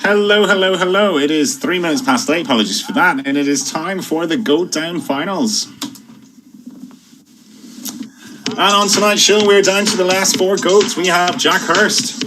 Hello, hello, hello. It is 3 minutes past 8. Apologies for that. And it is time for the Goatdown finals. And on tonight's show, we're down to the last 4 goats. We have Jack Hurst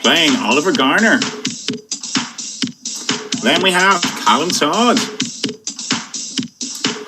playing Oliver Garner. Then we have Callum Todd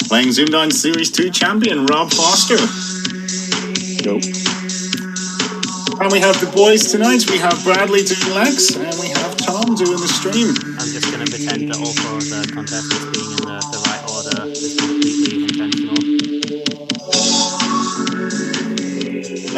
playing ZoomDown Series 2 champion Rob Foster. Go. And we have the boys tonight. We have Bradley doing Lex, and we have Tom doing the stream. I'm just going to pretend that all 4 of the contestants being in the right order is completely intentional.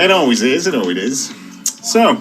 It always is, it always is. So,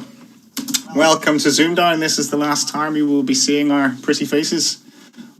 welcome to ZoomDown. This is the last time you will be seeing our pretty faces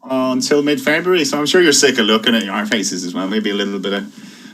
until mid-February. So I'm sure you're sick of looking at our faces as well. Maybe a little bit of...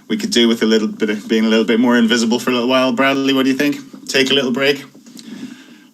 We could do with a little bit of being a little bit more invisible for a little while. Bradley, what do you think? Take a little break?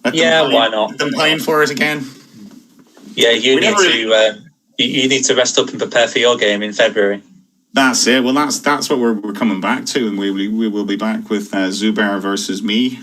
Why not? Let them playing for it again? Yeah, you need to rest up and prepare for your game in February. That's it. Well, that's what we're coming back to, and we will be back with Zubair versus me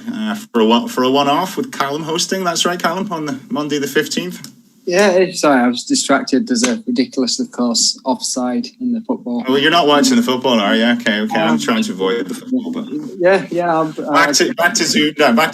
for a one-off with Callum hosting. That's right, Callum, on the Monday the 15th. Yeah, sorry, I was distracted. There's a ridiculous, of course, offside in the football. Oh, well, you're not watching the football, are you? Okay. I'm trying to avoid the football, but yeah. Back to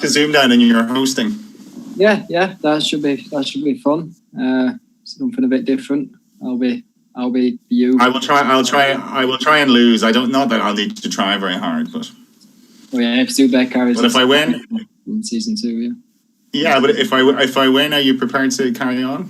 ZoomDown, and you're hosting. Yeah, that should be fun. Something a bit different. I'll be you. I will try and lose. I don't know that I'll need to try very hard, but. Oh yeah, if Zubair carries. But if I win, in season 2, yeah. Yeah, but if I win, are you prepared to carry on?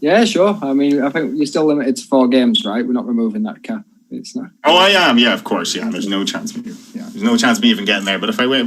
Yeah, sure. I mean, I think you're still limited to 4 games, right? We're not removing that cap. It's not. Oh, I am. Yeah, of course. Yeah, there's no chance of me. Yeah, there's no chance of me even getting there. But if I win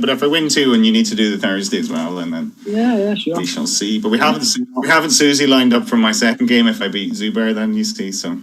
2, and you need to do the Thursday as well, and then yeah, sure. We shall see. But we haven't Susie lined up for my second game. If I beat Zubair, then you see. So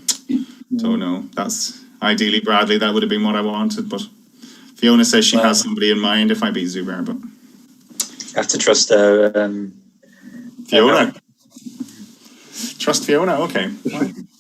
no, that's ideally Bradley. That would have been what I wanted. But Fiona says she has somebody in mind if I beat Zubair, but. You have to trust her. Fiona. Trust Fiona? Okay.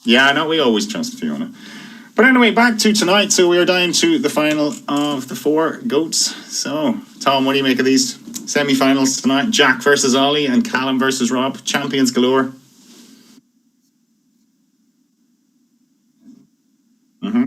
Yeah, I know we always trust Fiona. But anyway, back to tonight. So we are down to the final of the 4 goats. So, Tom, what do you make of these semi-finals tonight? Jack versus Ollie and Callum versus Rob. Champions galore. Mm-hmm.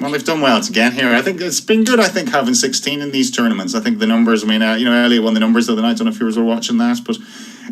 Well, they've done well to get here. I think it's been good, having 16 in these tournaments. I think the numbers, Elliot won the numbers the other night. I don't know if you were watching that, but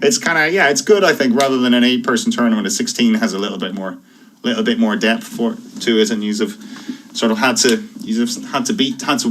it's kind of, it's good, I think, rather than an 8-person tournament. A 16 has a little bit more depth to it, and you've sort of had to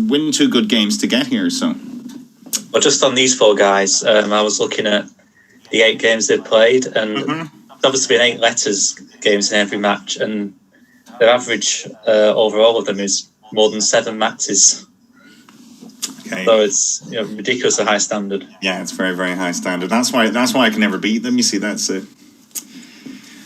win 2 good games to get here, so. Well, just on these 4 guys, I was looking at the 8 games they've played, and there's obviously been 8 letters games in every match, and their average overall of them is more than 7 maxes. Okay. So it's ridiculously high standard. Yeah, it's very, very high standard. That's why I can never beat them. You see, that's it.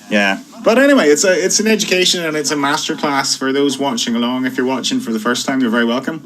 Yeah, but anyway, it's an education and it's a masterclass for those watching along. If you're watching for the first time, you're very welcome.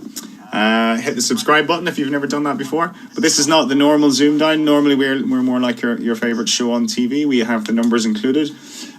Hit the subscribe button if you've never done that before. But this is not the normal ZoomDown. Normally we're more like your favorite show on TV. We have the numbers included.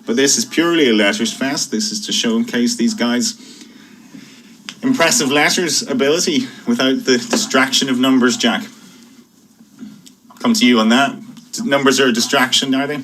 But this is purely a letters fest. This is to showcase these guys' impressive letters ability without the distraction of numbers, Jack. Come to you on that. Numbers are a distraction, are they?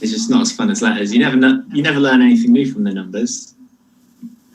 It's just not as fun as letters. You never learn anything new from the numbers.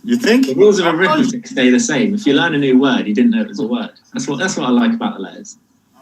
You think? The rules of arithmetic stay the same. If you learn a new word, you didn't know it was a word. That's what I like about the letters.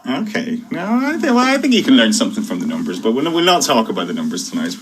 Okay. No, I think you can learn something from the numbers, but we'll not talk about the numbers tonight.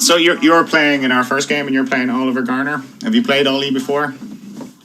So you're playing in our first game, and you're playing Oliver Garner. Have you played Ollie before?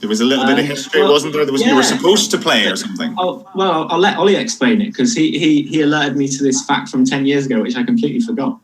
There was a little bit of history, wasn't there? You were supposed to play or something. Oh, well, I'll let Ollie explain it, because he alerted me to this fact from 10 years ago, which I completely forgot.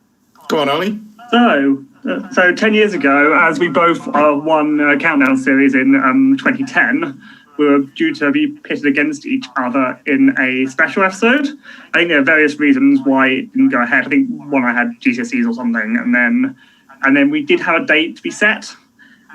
Go on, Ollie. So 10 years ago, as we both won Countdown Series in 2010, we were due to be pitted against each other in a special episode. I think there are various reasons why it didn't go ahead. I think one, I had GCSEs or something, and then we did have a date to be set.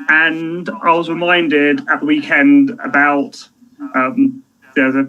And I was reminded at the weekend about there's a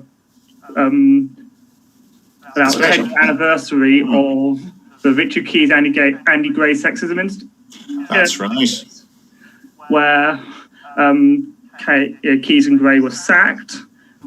about the 10th anniversary of the Richard Keyes Andy Gray sexism incident. That's right. Where Keys and Gray were sacked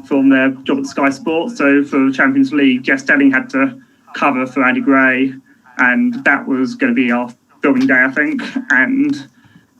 from their job at Sky Sports. So for the Champions League, Jess Stelling had to cover for Andy Gray, and that was going to be our filming day, I think. And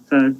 the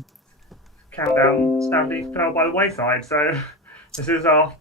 countdown sadly fell by the wayside. So this is our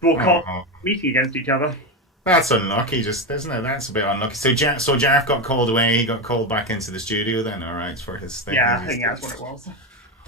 broadcast meeting against each other. That's unlucky, just isn't it? That's a bit unlucky. So Jeff got called away. He got called back into the studio then. All right, for his thing. Yeah, I think that's what it was.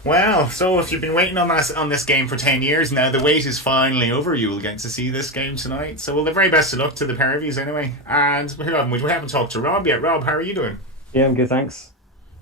Well, so if you've been waiting on this game for 10 years now, the wait is finally over. You will get to see this game tonight. So, well, the very best of luck to the pair of yous anyway. And who haven't we? We haven't talked to Rob yet. Rob, how are you doing? Yeah, I'm good, thanks.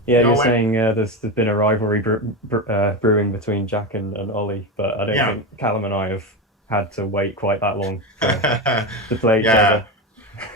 Yeah, you're saying there's been a rivalry brewing between Jack and Ollie, but I don't think Callum and I have had to wait quite that long to play each other.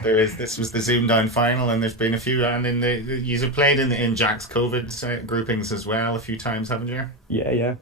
This was the ZoomDown final, and there's been a few, and you have played in Jack's COVID groupings as well a few times, haven't you? Yeah.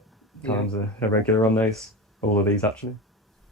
Callum's a regular on those, all of these actually.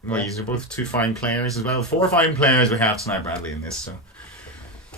Well, you are both two fine players as well. 4 fine players we have tonight, Bradley, in this. So.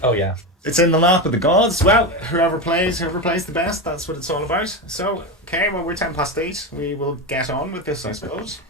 Oh yeah. It's in the lap of the gods. Well, whoever plays the best, that's what it's all about. So, okay, well, we're 8:10. We will get on with this, I suppose.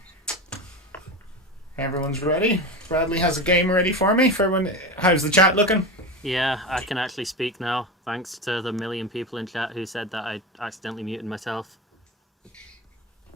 Everyone's ready. Bradley has a game ready for me. For everyone, how's the chat looking? Yeah, I can actually speak now, thanks to the million people in chat who said that I accidentally muted myself.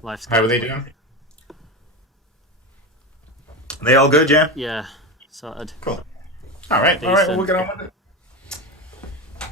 How are they doing? They all good, yeah? Yeah, sorted. Cool. All right, well, we'll get on with it.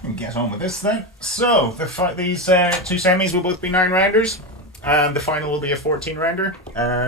And get on with this then. So, these 2 semis will both be 9-rounders. The final will be a 14-rounder.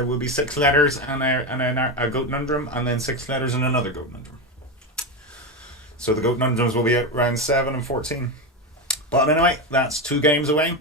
Will be 6 letters and a goat conundrum, and then 6 letters and another goat conundrum. So the goat conundrums will be at round 7 and 14. But anyway, that's 2 games away.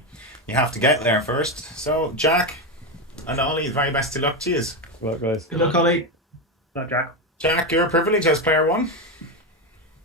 You have to get there first. So Jack and Ollie, the very best of luck to you. Good luck, guys. Good luck, Ollie. Good luck, Jack. Jack, you're a privilege as player 1.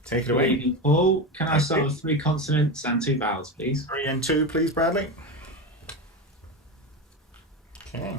Take it away. Paul, can I start with 3 consonants and 2 vowels, please? 3 and 2, please, Bradley. Okay.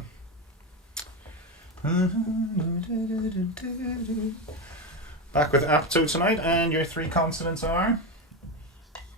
Back with Apto tonight, and your 3 consonants are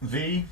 V,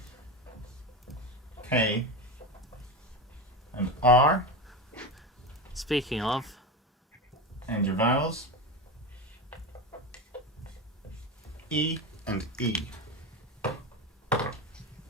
K, and R. Speaking of. And your vowels E and E.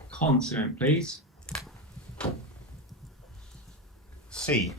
Consonant, please. C.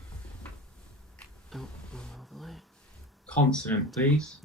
Consonant, please.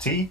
T.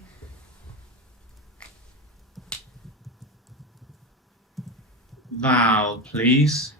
Vowel, please.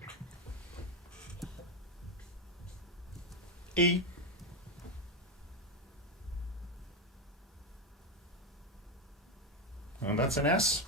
E. And that's an S.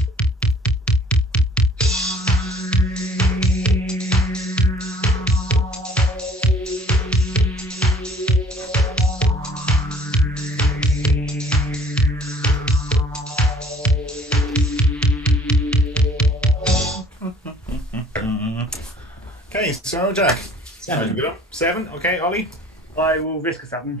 Okay, so Jack. 7. 7, okay, Ollie. I will risk a 7.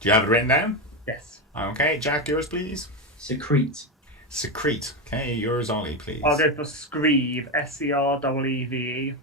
Do you have it written down? Yes. Okay, Jack, yours, please. Secrete. Secrete. Okay, yours, Ollie, please. I'll go for Screeve. SCREEVE.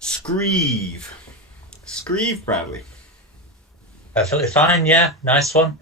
Screeve. Screeve, Bradley. Perfectly fine, yeah. Nice one.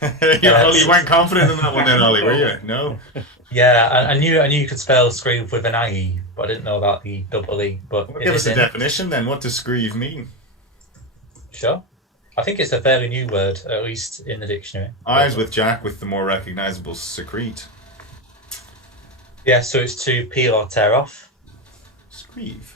Yeah, Ollie, you weren't confident in that one then, Ollie, were you? No? Yeah, I knew you could spell Screeve with an IE, but I didn't know about the double E. But Well, give us a definition then. What does screeve mean? Sure. I think it's a fairly new word, at least in the dictionary. I was with Jack with the more recognisable secrete. Yeah, so it's to peel or tear off. Screeve.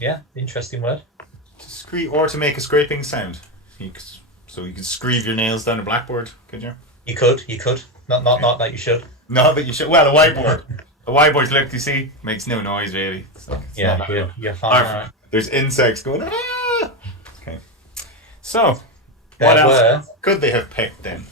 Yeah, interesting word. To screeve, or to make a scraping sound. So you could screeve your nails down a blackboard, could you? You could. Not that you should. No, but you should. Well, a whiteboard. A whiteboard's look, you see, makes no noise really. It's Yeah, you're fine. Right. There's insects going. Ah! Okay. So, what else could they have picked then?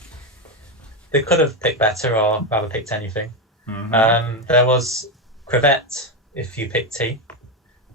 They could have picked better or rather picked anything. There was crevette if you picked T,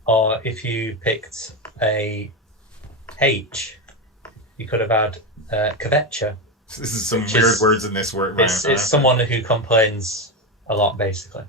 or if you picked a H, you could have had kvetcher. This is some weird words in this word. It's someone who complains a lot, basically.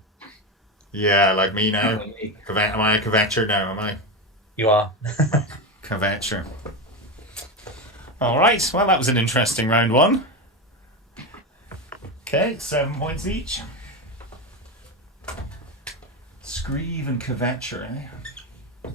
Yeah, like me now. Am I a kvetcher now? Am I? You are. Kvetcher. All right. Well, that was an interesting round one. Okay, 7 points each. Screeve and kvetcher, eh?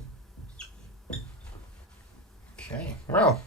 Okay. Well,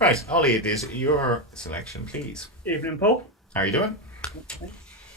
right, Ollie, it is your selection, please. Evening, Paul. How are you doing?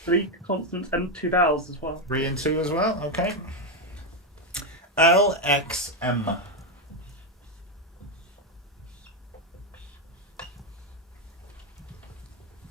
3 consonants and 2 vowels as well. 3 and 2 as well. Okay. LXM.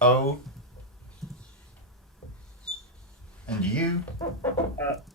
O. And U.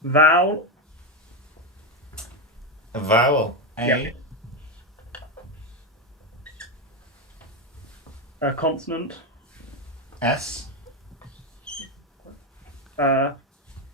Vowel. A vowel. A. Yep. A consonant. S.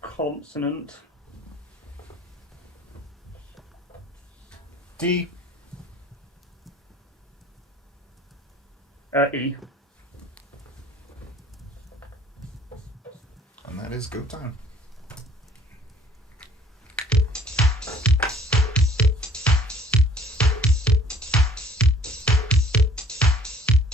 Consonant. D. E. And that is Goatdown.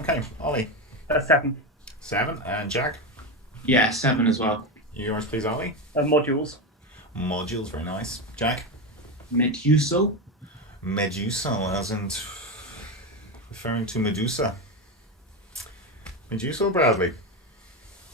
Okay, Ollie. 7. 7. And Jack? Yeah, 7 as well. Yours, please, Ollie. Modules. Modules, very nice. Jack? Medusal. Medusa, as in referring to Medusa. Medusa or Bradley?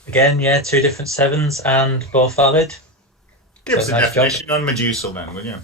Again, yeah, 2 different 7s and both valid. Give us a nice definition on Medusa then, will you?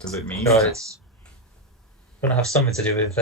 Does it mean? Sure, it's going to have something to do with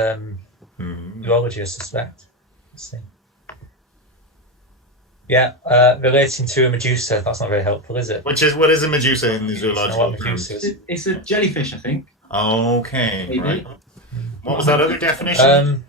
zoology, I suspect. Let's see. Yeah, relating to a Medusa, that's not very helpful, is it? What is a Medusa in the zoological What terms? Medusa is. It's a jellyfish, I think. Okay, Maybe. right. What was that other definition?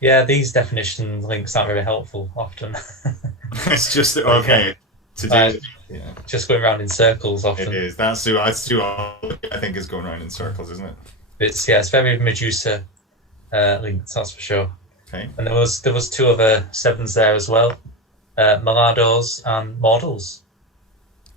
Yeah, these definition links aren't very helpful often. It's just, okay. To do, yeah. Just going around in circles often. It is. That's too I think is going around in circles, isn't it? It's very Medusa linked, that's for sure. Okay. And there was 2 other 7s there as well, Malados and Models,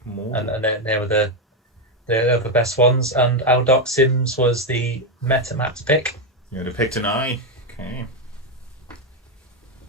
and they were the other best ones. And Aldoc Sims was the Metamax pick. You would have picked an I. Okay.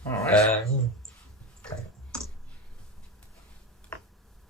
All right. Okay.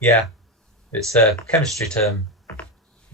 Yeah, it's a chemistry term,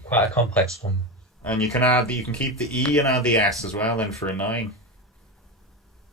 quite a complex one. And you can keep the E and add the S as well, then for a 9.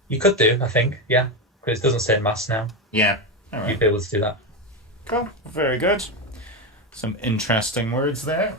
You could do, I think, yeah, because it doesn't say mass now. Yeah. All right. You'd be able to do that. Cool. Very good. Some interesting words there.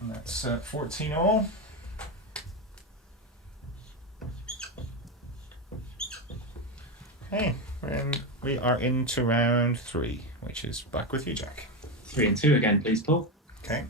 And that's 14 all. Okay, and we are into round 3, which is back with you, Jack. 3 and 2 again, please, Paul. Okay.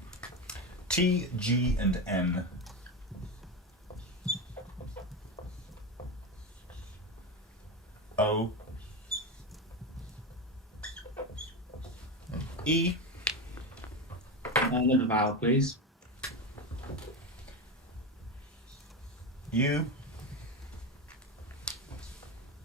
T, G, and N. O. And E. Another vowel, please. U.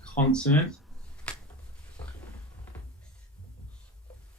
Consonant.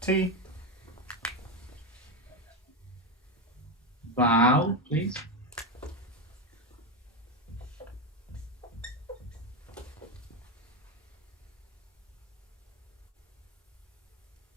T. Vowel, please.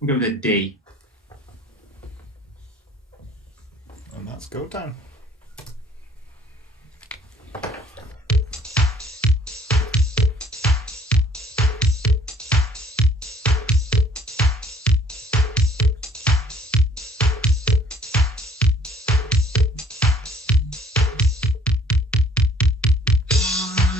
We'll go with a D. And that's Goatdown.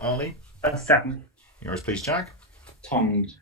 Ollie? 7. Yours, please, Jack. Tongued.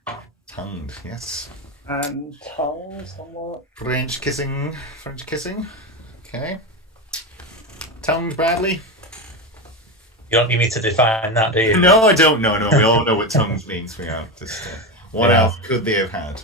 Tongued, yes. And tongue somewhat. French kissing. Okay. Tongued, Bradley? You don't need me to define that, do you? No, I don't know. No, we all know what tongued means. We are just. What else could they have had?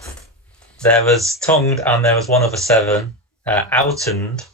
There was tongued, and there was one other 7. Outened,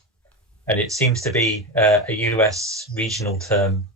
and it seems to be a US regional term,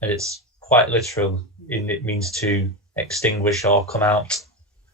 and it's quite literal. It means to extinguish or come out.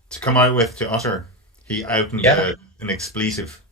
To come out with, to utter. He outened an expletive.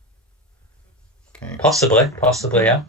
Okay. Possibly, yeah.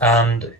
And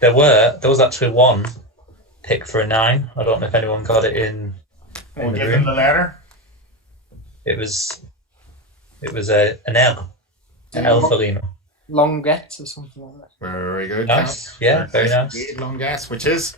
there was actually one pick for a 9. I don't know if anyone got it in We'll the give room. them the letter. It was an L. An L for Lima. Longuette or something like that. Very good. Nice. Count. Yeah, very nice. Long gas, which is?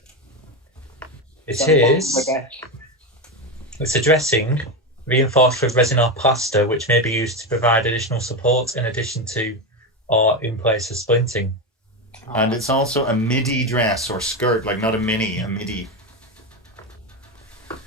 It's a dressing reinforced with resin or plaster, which may be used to provide additional support in addition to or in place of splinting. And it's also a midi dress or skirt, like not a mini, a midi.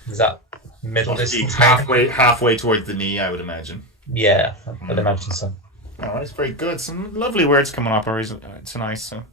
Is that middle distance? Halfway towards the knee, I would imagine. Yeah, I'd imagine so. Oh, that's very good. Some lovely words coming up tonight. So,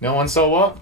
no one saw what?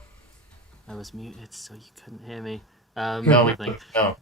I was muted, so you couldn't hear me. No. Nothing. No.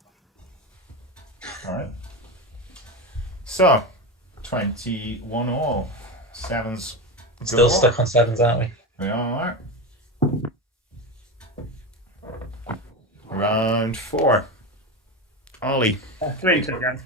All right. So, 21 all. 7s. Still stuck on 7s, aren't we? We are. Round 4. Ollie. 3 to again.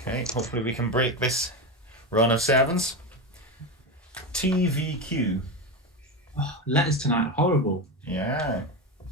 Okay, hopefully we can break this run of 7s. TVQ. Oh, letters tonight are horrible. Yeah.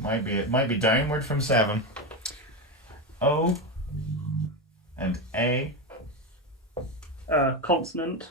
It might be downward from 7. O and A. Consonant.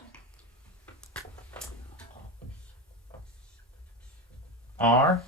R.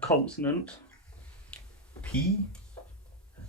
Consonant. P.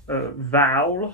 Vowel.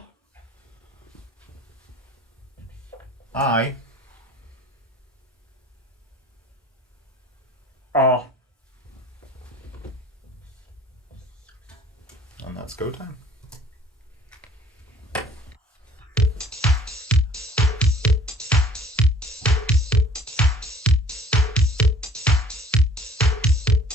I. R. And that's go time.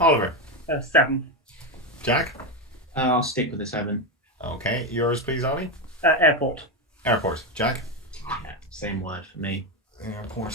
Oliver. 7. Jack. I'll stick with a 7. Okay, yours please, Ollie. Airport. Airport. Jack. Yeah, same word for me. Airport.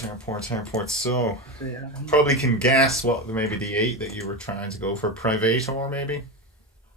So, Yeah. probably can guess what maybe the 8 that you were trying to go for. Private or maybe?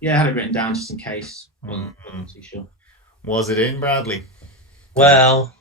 Yeah, I had it written down just in case. Wasn't too sure. Was it in, Bradley? Well,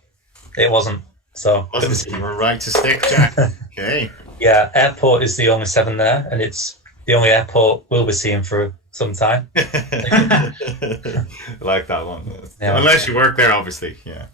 it wasn't. So Wasn't. You were right to stick, Jack. Okay. yeah, airport is the only 7 there, and it's the only airport we'll be seeing for some time. Like that one. Yeah. Unless you work there, obviously. Yeah.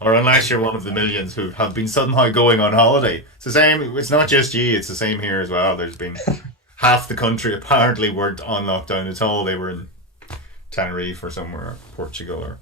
Or unless you're one of the millions who have been somehow going on holiday. It's the same. It's not just you. It's the same here as well. There's been half the country apparently weren't on lockdown at all. They were in Tenerife or somewhere, or Portugal or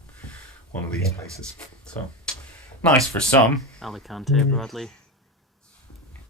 one of these places. So nice for some. Alicante, Bradley.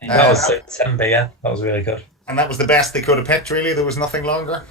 That was September, yeah. That was really good. And that was the best they could have picked, really. There was nothing longer.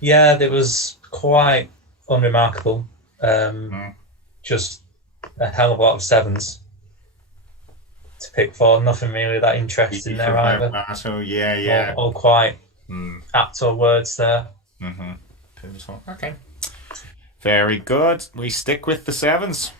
Yeah, it was quite unremarkable. Just a hell of a lot of 7s to pick for. Nothing really that interesting there either. So yeah. All quite apt or words there. Pivotal. Okay. Very good. We stick with the 7s.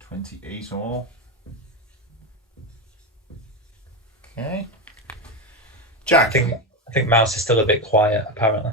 28 all. Okay. Jack. I think Mouse is still a bit quiet, apparently.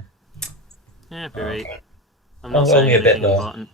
Yeah, very. Okay. I'm not Only saying a bit, anything though. important.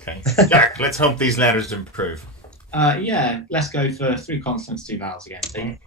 Okay. Jack, let's hope these letters improve. Yeah, let's go for 3 consonants, 2 vowels again, please.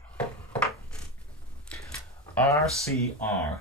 RCR.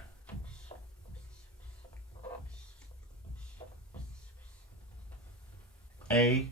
A.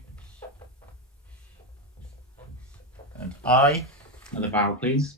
And I. Another vowel, please.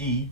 E.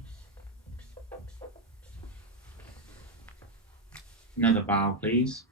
Another vowel, please.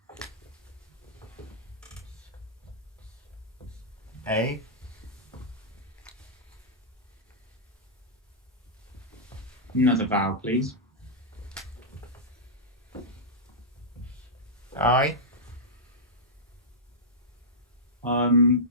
A. Another vowel, please. I.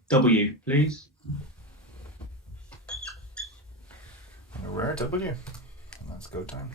W, please. And a rare W. And that's go time.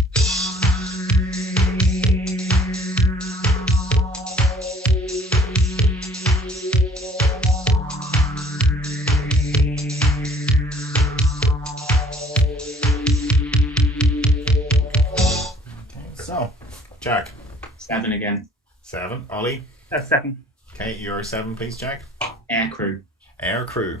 Jack. 7 again. 7. Ollie. 7. Okay, your 7, please, Jack. Air crew. Air crew.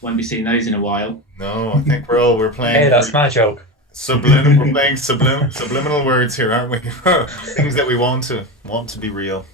Won't be seeing those in a while. No, I think we're playing. Hey, that's my joke. We're playing subliminal words here, aren't we? Things that we want to be real.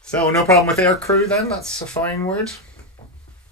So no problem with air crew then. That's a fine word.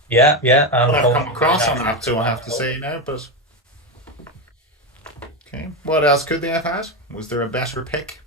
Yeah. What I've come across on that too, I have to say now, but. Okay. What else could they have had? Was there a better pick?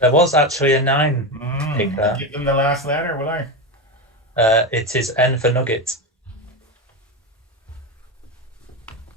There was actually a 9 pick there. Give them the last letter, will I? It is N for nugget.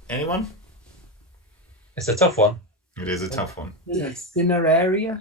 Anyone? It's a tough one. It is a tough one. Cineraria.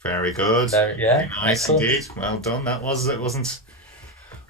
Very good. Yeah. Very nice excellent. indeed. Well done. It wasn't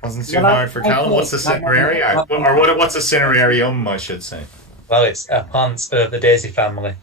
too hard for Callum. What's a cineraria? Or what's a cinerarium, I should say. Well, it's a plant of the daisy family.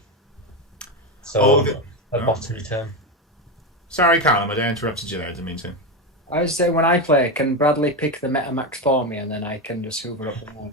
So a botany term. Sorry, Callum, I interrupted you there. I didn't mean to. I would say when I play, can Bradley pick the Metamax for me, and then I can just hoover up the one.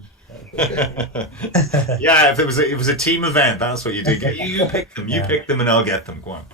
Yeah, if it was a team event, that's what you do. You pick them. You pick them, and I'll get them. Go on.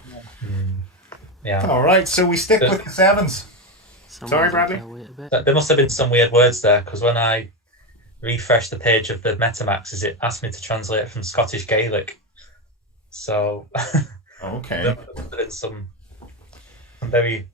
Yeah. All right, so we stick with the 7s. Sorry, Bradley. There must have been some weird words there, because when I refreshed the page of the Metamaxes, it asked me to translate it from Scottish Gaelic. So Okay. there must have been some very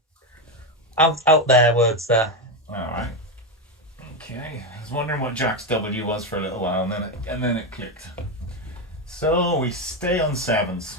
out there words there. All right. Okay. I was wondering what Jack's W was for a little while, and then it clicked. So we stay on 7s.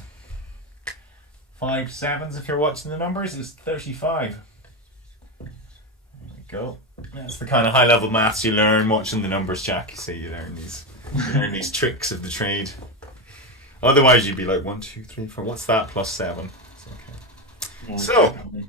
5 7s, if you're watching the numbers, is 35. There we go. That's the kind of high-level maths you learn watching the numbers, Jack. You see, you learn these tricks of the trade. Otherwise, you'd be like 1, 2, 3, 4. What's that plus 7? It's okay. Yeah, So definitely.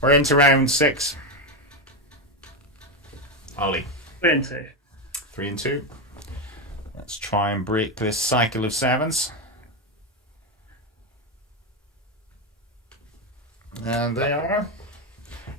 we're into round 6. Ollie. 3 and 2. 3 and 2. Let's try and break this cycle of 7s. And they are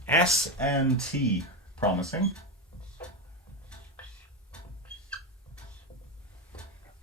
S and T, promising.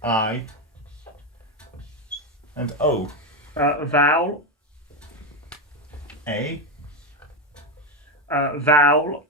I and O. Vowel. A. Vowel.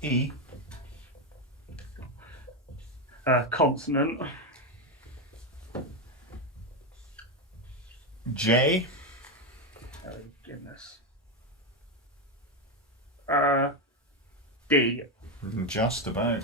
E. Consonant. J. Oh goodness. D. Just about.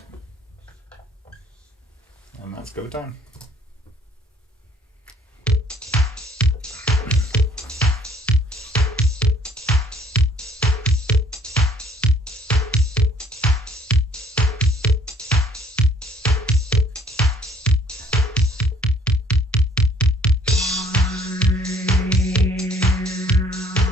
And that's go down.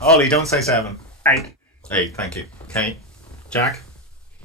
Ollie, don't say 7. 8. 8, thank you. Okay. Jack?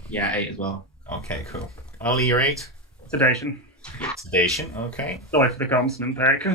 Yeah, 8 as well. Okay, cool. Ollie, you're 8? Sedation. Sedation, okay. Sorry for the consonant pick.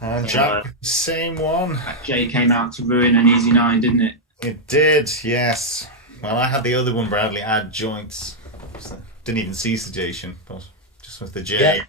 And Jack, same one. That J came out to ruin an easy 9, didn't it? It did, yes. Well, I had the other one, Bradley, add joints. So, didn't even see sedation, but just with the J. Yeah.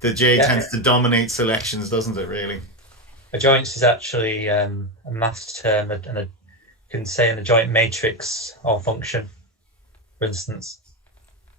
The J tends to dominate selections, doesn't it, really? A joint is actually a maths term, and you can say in a joint matrix or function, for instance.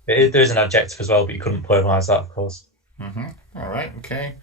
There is an adjective as well, but you couldn't pluralise that, of course. All right, okay.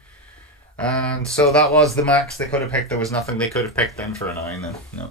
And so that was the max they could have picked. There was nothing they could have picked then for a 9, then? No.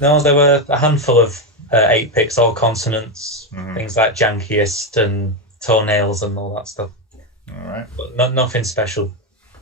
No, there were a handful of 8 picks, all consonants, things like jankiest and toenails and all that stuff. All right. But nothing special.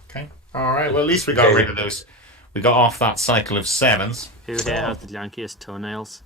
Okay. All right, well, at least we got rid of those. We got off that cycle of 7s. Who here has the jankiest toenails?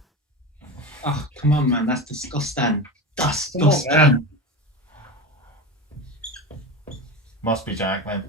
Oh, come on, man. That's disgusting. Disgusting. Must be Jack, then.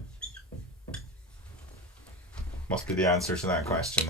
Must be the answer to that question.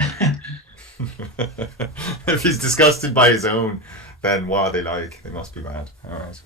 If he's disgusted by his own, then what are they like? They must be bad. All right.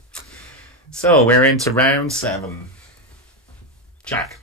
So we're into round 7. Jack.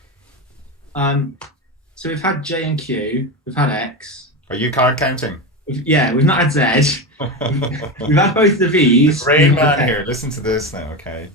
So we've had J and Q. We've had X. Are you card counting? We've not had Z. We've had both the V's. Rain Man here. Listen to this now, okay?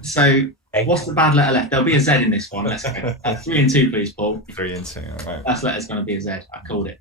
So what's the bad letter left? There'll be a Z in this one. Let's go. 3 and 2, please, Paul. 3 and 2. All right. Last letter's going to be a Z. I called it.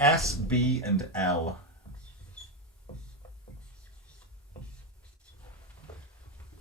S, B, and L.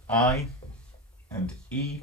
I and E.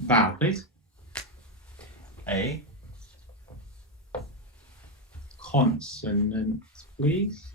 Vowel, please. A. Consonants, please.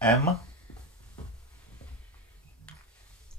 M.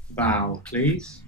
Vowel, please.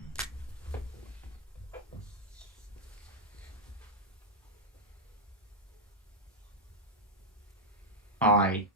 I.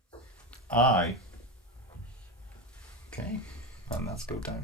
Okay, and that's Goatdown.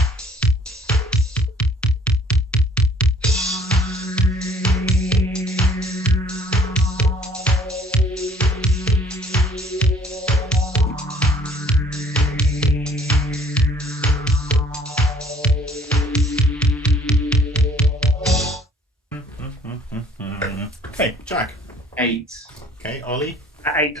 Okay, Jack. 8. Okay, Ollie. 8.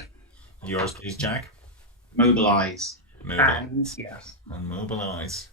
Yours, please, Jack. Mobilize. And yes. And mobilize.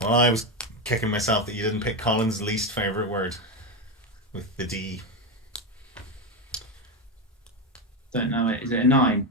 Well, I was kicking myself that you didn't pick Colin's least favourite word with the D. Don't know it. Is it a 9?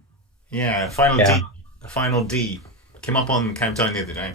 Yeah, final D. The final D. Came up on Countdown the other day.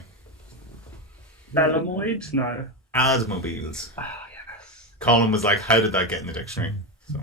Belamoid? No. Admobiles. Oh, yes. Colin was like, how did that get in the dictionary? So.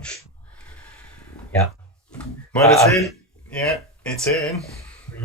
Yeah. Well, it's in. Yeah, it's in.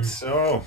So.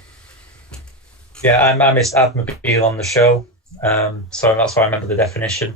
Yeah, I missed Admobile on the show, so that's why I remember the definition.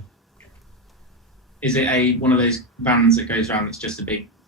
Is it one of those vans that goes around that's just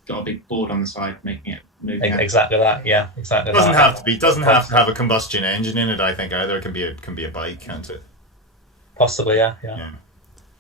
got a big board on the side making it move? Exactly that. Yeah, exactly. Doesn't that. have to be. Doesn't have to have a combustion engine in it. I think either. It can be a bike, can't it? Possibly, yeah.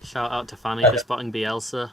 Shout out to Fanny for spotting Bielsa.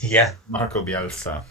Yeah. Marco Bielsa.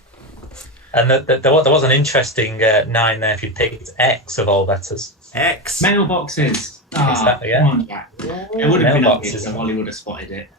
And there was an interesting 9 there if you picked X of all letters. X. Mailboxes. Exactly, yeah. Come on, Jack. It would have been obvious Mailboxes. if Ollie would have spotted it.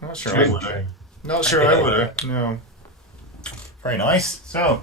Not sure I would have. Not sure I would have. No. Very nice. So,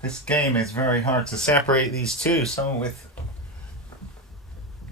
this game is very hard to separate these two. So, with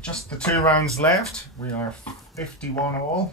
just the 2 rounds left, we are 51 all.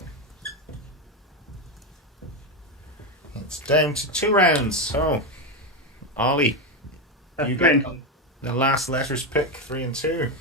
It's down to 2 rounds. So, Ollie, you get the last letters pick, 3 and 2.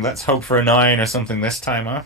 Let's hope for a 9 or something this time, huh?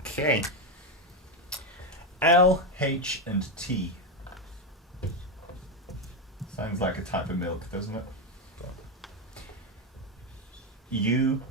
Okay. L, H, and T. Sounds like a type of milk, doesn't it? U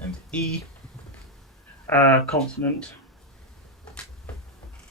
and E. Consonant.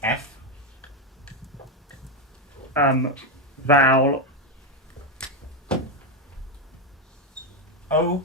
F. Vowel. O.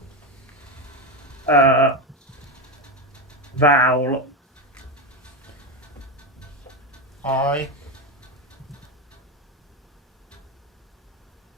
Vowel. I.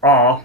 R.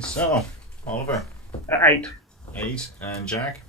So, Oliver. 8. 8. And Jack?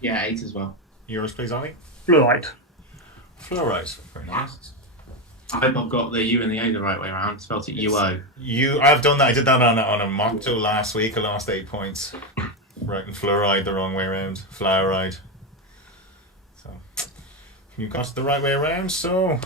Yeah, 8 as well. Yours, please, Ollie? Fluorite. Fluorite. Very nice. I hope I've got the U and the A the right way around. Spelt it UO. I've done that. I did that on a motto last week. I lost 8 points. Writing fluoride the wrong way around. Fluoride. So, you got it the right way around. So,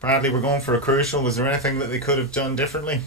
Bradley, we're going for a crucial. Was there anything that they could have done differently?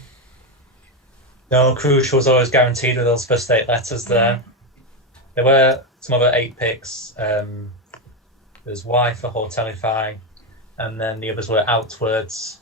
No, crucial was always guaranteed with those first 8 letters there. There were some other 8 picks. There's Y for Hotelify, and then the others were outwards.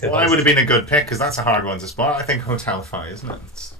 Well, I would have been a good pick because that's a hard one to spot. I think Hotelify, isn't it?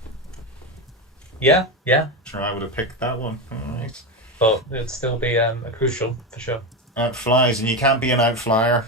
Yeah. Sure, I would have picked that one. All right. But it would still be a crucial for sure. Outflies, and you can't be an outflyer.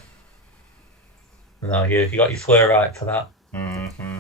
No, you got your fleur right for that. Mm-hmm.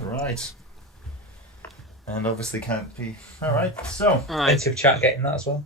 Right. And obviously can't be. Alright, so. Plenty of chat getting that as well.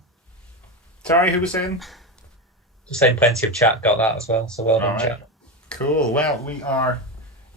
Sorry, who was saying? Just saying plenty of chat got that as well, so well done, chat. Cool. Well, we are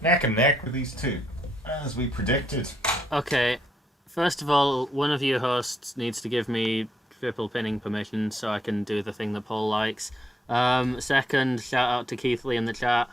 neck and neck with these two, as we predicted. Okay. First of all, one of you hosts needs to give me triple pinning permission so I can do the thing that Paul likes. Second, shout out to Keithley in the chat.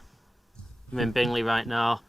I'm in Bingley right now.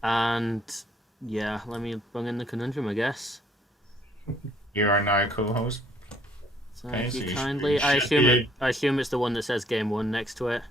And yeah, let me bung in the conundrum, I guess. You are now co-host. Thank you kindly. I assume it's the one that says game 1 next to it.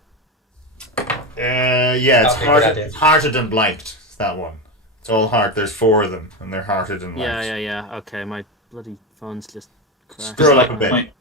Yeah, it's hearted and bliked. It's that one. It's all heart. There's 4 of them, and they're hearted and bliked. Yeah. Okay, my bloody phone's just crashed. Scroll up a bit.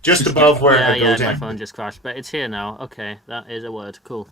Just above where I go down. My phone just crashed, but it's here now. Okay, that is a word. Cool.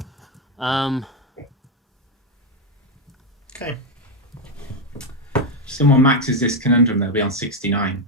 Okay. If someone maxes this conundrum, they'll be on 69.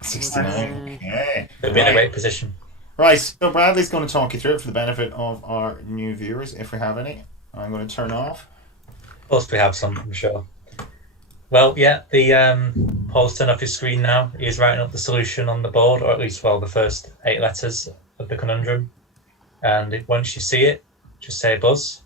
69. Okay. They'll be in a great position. Right, so Bradley's going to talk you through it for the benefit of our new viewers, if we have any. I'm going to turn off. Of course we have some, I'm sure. Well, yeah, the Paul's turned off his screen now. He's writing up the solution on the board, or at least, the first 8 letters of the conundrum. And once you see it, just say buzz,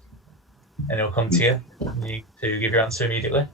and it'll come to you. You need to give your answer immediately.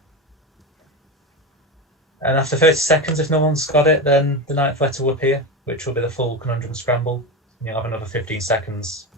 And after 30 seconds, if no one's got it, then the 9th letter will appear, which will be the full conundrum scramble. And you'll have another 15 seconds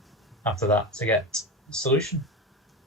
after that to get the solution.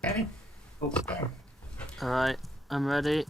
Okay. Alright, I'm ready.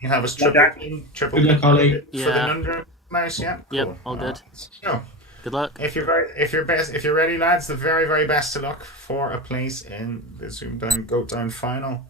You have a triple Good luck, Ollie. for the conundrum mouse, yeah? Cool. Yep, all good. So, good luck. If you're ready, lads, the very, very best of luck for a place in the ZoomDown Goatdown final.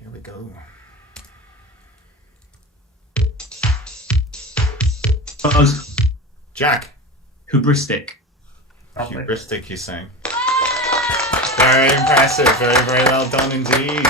Here we go. Buzz. Jack. Hubristic. Hubristic, he's saying. Very impressive. Very, very well done indeed.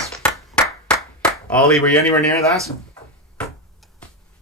Ollie, were you anywhere near that?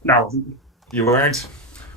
No. You weren't?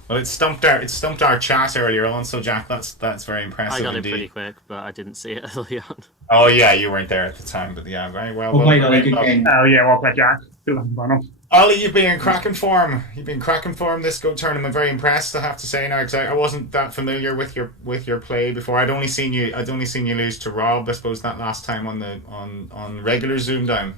Well, it stumped our chat earlier on, so Jack, that's very impressive. I got indeed. it pretty quick, but I didn't see it early on. Oh yeah, you weren't there at the time, but yeah, very well. Well played, Ollie. Good game. Oh yeah, well played, Jack. Good luck, Ollie, you've been in cracking form. You've been cracking form this Go tournament. Very impressed, I have to say now, because I wasn't that familiar with your play before. I'd only seen you lose to Rob, I suppose, that last time on regular ZoomDown.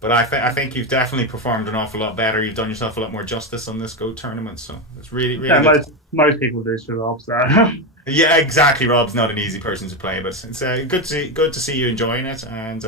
But I think you've definitely performed an awful lot better. You've done yourself a lot more justice on this Go tournament, so it's really, really. Yeah, good. most people do to Rob, so. Yeah, exactly. Rob's not an easy person to play, but it's good to see you enjoying it. And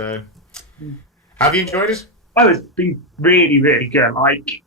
have you enjoyed it? Oh, it's been really, really good. Like,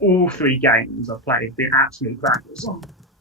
all 3 games I've played have been absolute crackers.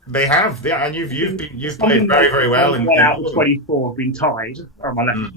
They have, yeah, and you've played very, very well. One out of 24 have been tied on my left.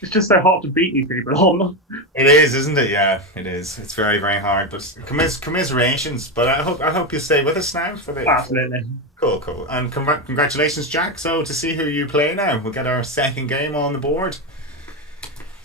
It's just so hard to beat these people on. It is, isn't it? Yeah, it is. It's very, very hard. But commiserations. But I hope you stay with us now for the. Absolutely. Cool. And congratulations, Jack. So to see who you play now, we'll get our second game on the board.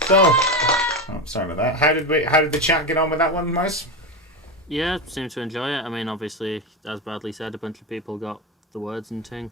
So, sorry about that. How did the chat get on with that one, Mouse? Yeah, seemed to enjoy it. I mean, obviously, as Bradley said, a bunch of people got the words and thing.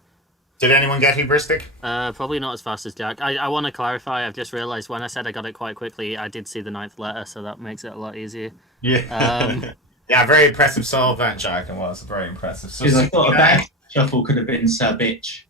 Did anyone get hubristic? Probably not as fast as Jack. I want to clarify, I've just realised when I said I got it quite quickly, I did see the 9th letter, so that makes it a lot easier. Yeah. Yeah, very impressive solve that, Jack. It was very impressive. Because I thought a better shuffle could have been Sir Bitch.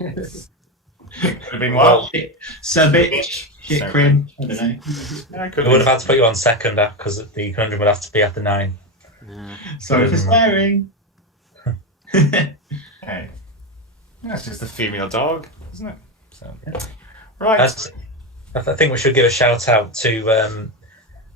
Could have been what? Sir Bitch. Shit crim. I don't know. Yeah, We would have had to put you on second because the conundrum would have to be after 9. Yeah. Sorry for swearing. Hey. That's just a female dog, isn't it? So, right. I think we should give a shout out to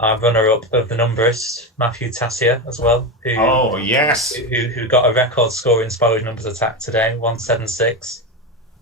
our runner-up of the numbers, Matthew Tassia, as well. Who got a record score in Spirage Numbers Attack today, 176.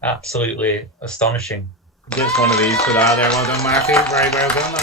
Absolutely astonishing. Just one of these put out there. Well done, Matthew. Very well done.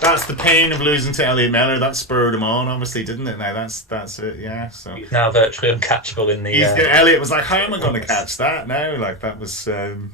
That's the pain of losing to Elliot Miller. That spurred him on, obviously, didn't it? Now that's it. Yeah. So he's now virtually uncatchable in the. Elliot was like, "How am I going to catch that now?" Like that was. And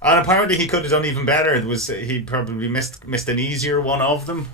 apparently, he could have done even better. He probably missed an easier one of them.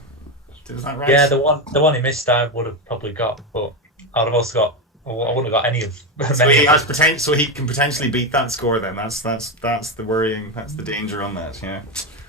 Is that right? Yeah, the one he missed, I would have probably got, but I'd have also got. I wouldn't have got any of. So he has potential. So he can potentially beat that score. Then that's the worrying. That's the danger on that. Yeah.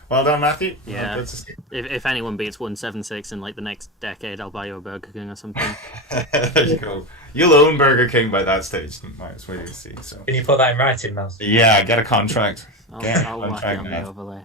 Well done, Matthew. Yeah. If anyone beats 176 in like the next decade, I'll buy you a Burger King or something. There you go. You'll own Burger King by that stage. Might wait to see. So. Can you put that in writing, Mouse? Yeah, get a contract. I'll whack it on the overlay.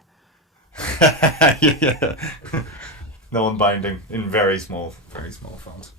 Yeah. Non-binding in very small font.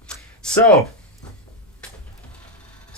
So.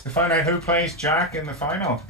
To find out who plays Jack in the final,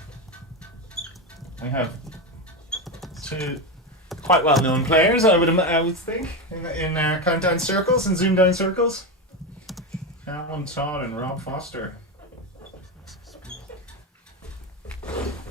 we have 2 quite well-known players. I would think in countdown circles and ZoomDown circles. Callum Todd and Rob Foster,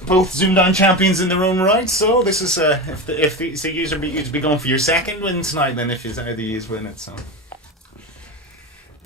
both ZoomDown champions in their own right. So this is if the user beat you to be going for your second win tonight, then if either you win it. So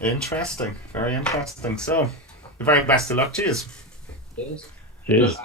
interesting, very interesting. So. The very best of luck to you. Cheers.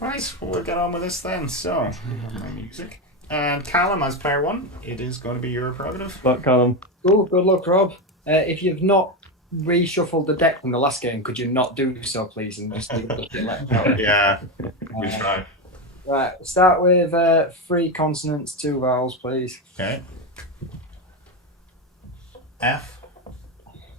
Right, we'll get on with this then. So, my music. And Callum, as player 1, it is going to be your prerogative. Luck, Callum. Cool, good luck, Rob. If you've not reshuffled the deck from the last game, could you not do so, please? And just leave it let go? Yeah, we try. Right, we'll start with 3 consonants, 2 vowels, please. Okay. F.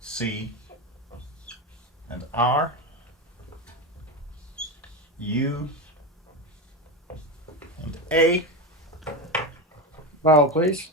C and R, U and A. Vowel, please.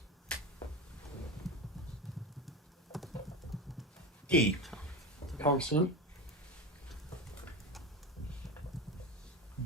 E. Consonant.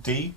D.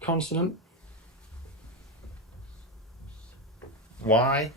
Consonant. Y.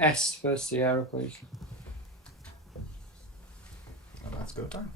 S for Sierra, please. Well, that's good time.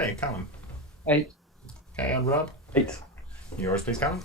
Okay, Callum. 8. Okay, and Rob. 8. Yours, please, Callum.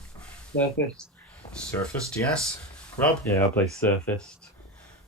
Surface. Surfaced, yes. Rob. Yeah, I'll play Surfaced.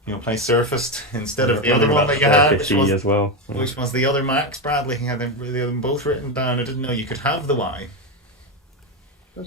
You'll play Surfaced instead of the other one that you had, as well. Which was the other Max Bradley. He had the other both written down. I didn't know you could have the Y.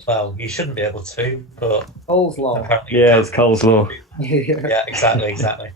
Well, you shouldn't be able to, but Cole's law. apparently you Yeah, can. it's Cole's law. Yeah, exactly.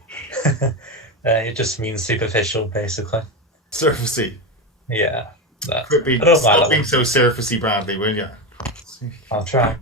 It just means superficial, basically. Surfacey. Yeah. Could be. I don't like Stop that being one. so surfacey, Bradley, will you? I'll try.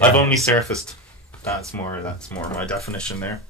I've only surfaced. That's more my definition there.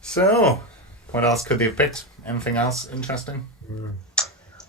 So, what else could they have picked? Anything else interesting?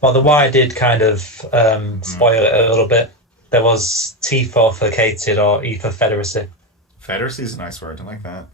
Well, the Y did kind of spoil it a little bit. There was T for furcated or E for federacy. Federacy is a nice word. I like that.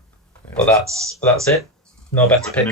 But that's it. No better pick.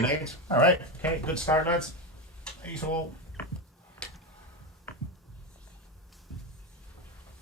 All right. Okay. Good start, lads. 8 all.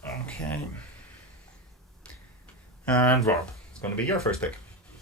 Okay. And Rob, it's going to be your first pick.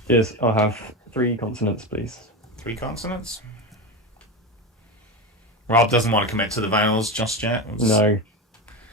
Yes, I'll have 3 consonants, please. 3 consonants. Rob doesn't want to commit to the vowels just yet. No.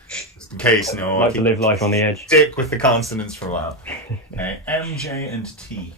Just in case, no. I like to live life on the edge. Stick with the consonants for a while. Okay, M, J, and T.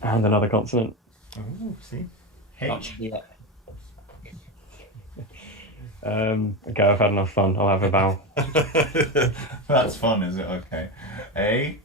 And another consonant. Ooh, see? H. Yeah. Okay, I've had enough fun. I'll have a vowel. That's fun, is it? Okay. A.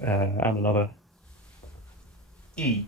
And another. E.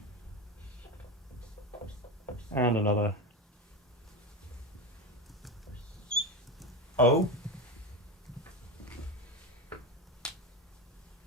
And another. O.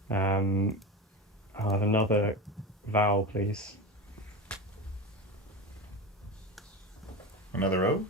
I'll have another vowel, please. Another O.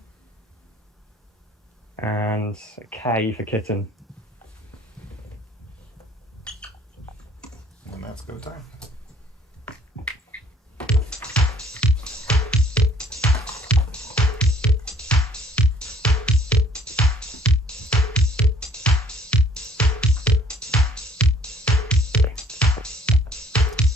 And a K for kitten. And that's go time.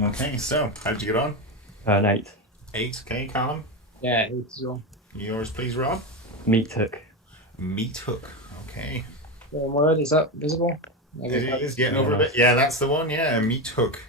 Okay, so how did you get on? An 8. 8. Okay, Callum. Yeah, 8 as well. Yours, please, Rob. Meat hook. Meat hook. Okay. One word, is that visible? It is getting over a bit. Yeah, that's the one. Yeah, a meat hook.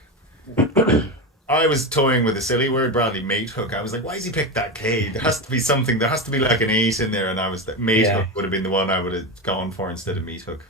I was toying with a silly word, Bradley. Mate hook. I was like, why has he picked that K? There has to be something. There has to be like an 8 in there, and I was that mate hook would have been the one I would have gone for instead of meat hook.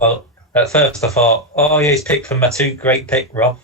Well, at first I thought, oh yeah, he's picked from my 2. Great pick, Rob.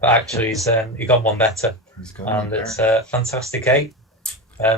But actually, he got one better, and it's a fantastic 8.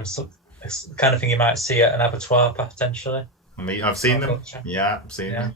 So it's the kind of thing you might see at an abattoir potentially. I've seen them. Yeah, I've seen them.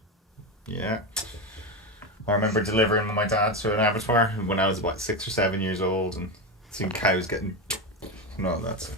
Yeah. I remember delivering with my dad to an abattoir when I was about 6 or 7 years old, and seeing cows getting. No, that's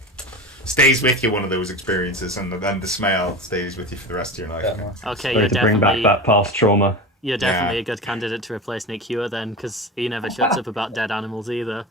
stays with you. One of those experiences, and then the smell stays with you for the rest of your life. Yeah. Okay, Ready you're to bring back definitely that past trauma. you're definitely a good candidate to replace Nick Hewer then, because he never shuts up about dead animals either.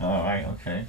All right. Okay.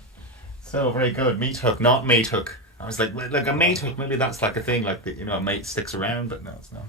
So very good. Meat hook, not mate hook. I was like a mate hook. Maybe that's like a thing, like a mate sticks around, but no, it's not.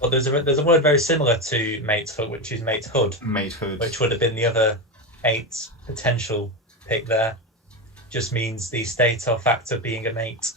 Well, there's a word very similar to mate hook, which is mate hood. Mate hood. Which would have been the other 8 potential pick there. Just means the state or fact of being a mate.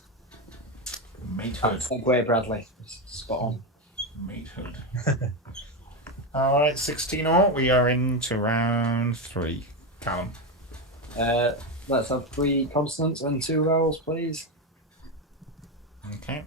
Matehood. Segue, Bradley. Spot on. Matehood. All right, 16-all. We are into round 3. Callum. Let's have 3 consonants and 2 vowels, please. Okay.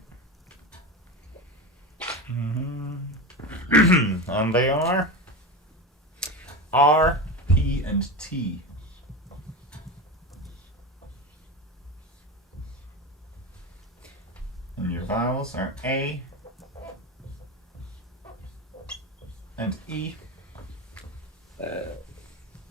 And they are R, P, and T. And your vowels are A and E.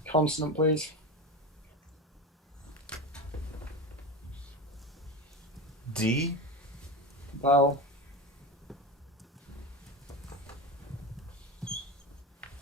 Consonant, please. D. Vowel.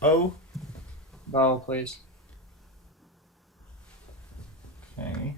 O. Vowel, please. Okay.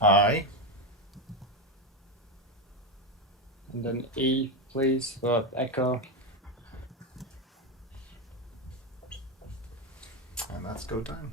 I. And then E, please, for echo. let's go down.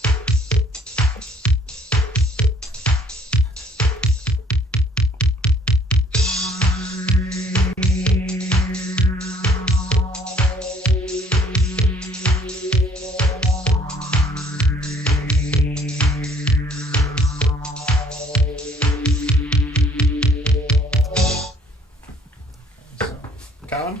Callum?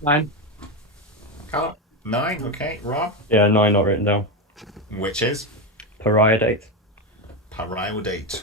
9. Callum? 9, okay. Rob? Yeah, 9 not written down. Which is? Pariodate. Pariodate.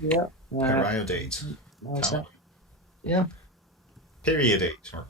Yeah. Pariodate. Callum? Yeah. Periodate or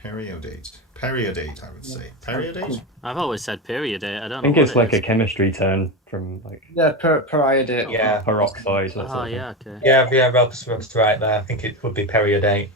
periodate. Periodate, I would say. Periodate? I've always said period. I don't know. I think what it's it like is. a chemistry term from like Yeah, periodate. Yeah. peroxide or something. Oh, yeah, okay. Yeah, Rob's right there. I think it would be periodate.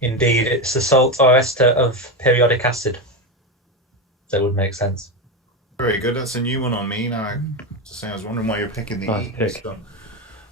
Indeed, it's a salt or ester of periodic acid. That would make sense. Very good. That's a new one on me. Now, I was wondering why you're picking the Nice E. pick. So.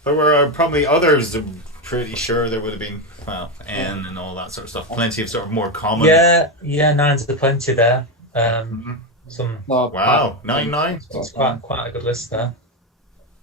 There were probably others. I'm pretty sure there would have been, well, N and all that sort of stuff. Plenty of sort of more common. Yeah, 9's the plenty there. Some Wow, 9. it's quite a good list there.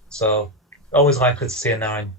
So always likely to see a 9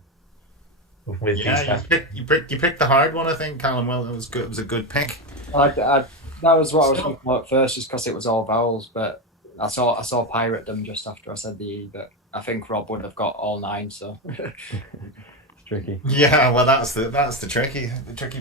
with these Yeah, guys. you picked the hard one, I think, Callum. Well, it was good. It was a good pick. That was what I was thinking about at first, just because it was all vowels. But I saw piratedom just after I said the E. But I think Rob would have got all 9. So It's tricky. Yeah, well, that's the tricky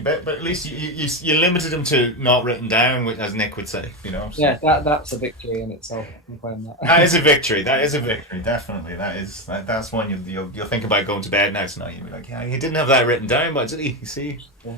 bit. But at least you limited them to not written down, as Nick would say. You know. So. yeah, that's a victory in itself. I'm claiming that. That is a victory. Definitely. That's one you'll think about going to bed now tonight. You'll be like, yeah, he didn't have that written down, but did he? You see? Yeah.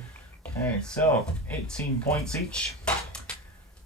Okay, so 18 points each,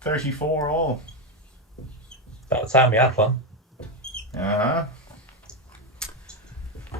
34 all. About the time we had one.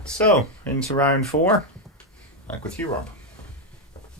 So into round 4. Back with you, Rob.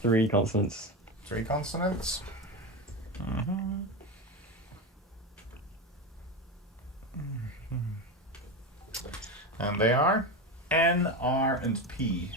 3 consonants. 3 consonants. And they are N, R, and P.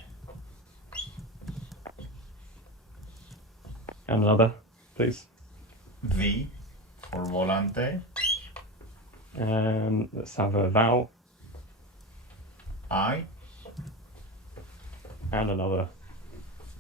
And another, please. V for volante. Let's have a vowel. I. And another.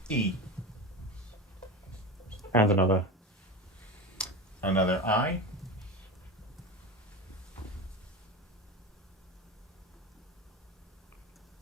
E. And another. Another I.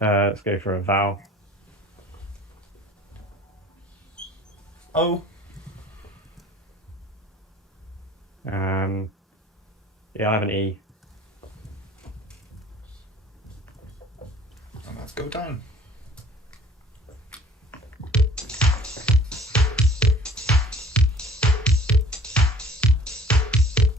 Let's go for a vowel. O. Yeah, I have an E. And let's go down.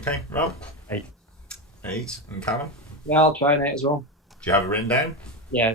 Okay, Rob. 8. 8. And Callum? Yeah, I'll try an 8 as well. Do you have it written down? Yeah.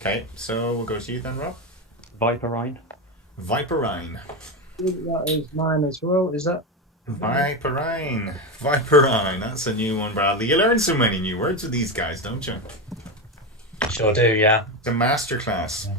Okay, so we'll go to you then, Rob. Viperine. Viperine. That is mine as well. Is that? Viperine. Viperine. That's a new one, Bradley. You learn so many new words with these guys, don't you? Sure do, yeah. It's a masterclass.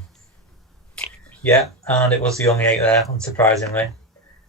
Yeah, and it was the only 8 there, unsurprisingly.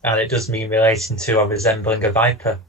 And it does mean relating to or resembling a viper,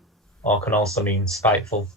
or can also mean spiteful.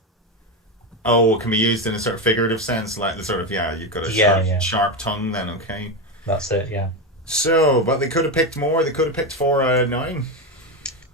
Oh, it can be used in a sort of figurative sense, like the sort of, you've got a sharp tongue then, okay. That's it, yeah. So, but they could have picked more. They could have picked 4 9.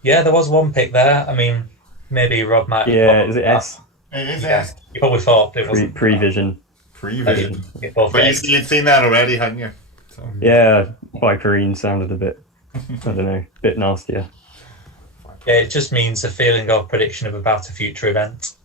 Yeah, there was one pick there. I mean, maybe Rob might... Yeah, is it S? It is Yeah, S. you probably thought it was... Prevision. Prevision. Both But X. you'd seen that already, hadn't you? So. Yeah, Viperine sounded a bit, I don't know, a bit nastier. Yeah, it just means a feeling of prediction of about a future event.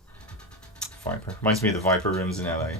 Viper. Reminds me of the Viper rooms in LA.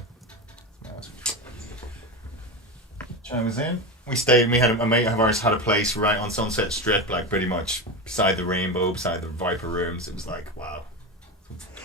Chime is in. We stayed. We had a mate of ours had a place right on Sunset Strip, like pretty much beside the Rainbow, beside the Viper Rooms. It was like wow,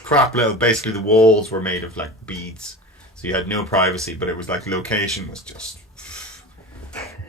crap little. Basically, the walls were made of like beads, so you had no privacy. But it was like location was just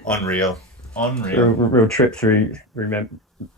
unreal. Real trip through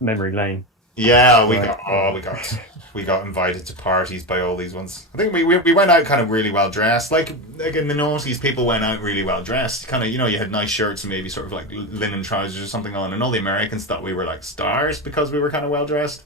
memory lane. Yeah, we got invited to parties by all these ones. I think we went out kind of really well dressed. Like in the noughties, people went out really well dressed. Kind of, you know, you had nice shirts and maybe sort of like linen trousers or something on, and all the Americans thought we were like stars because we were kind of well dressed.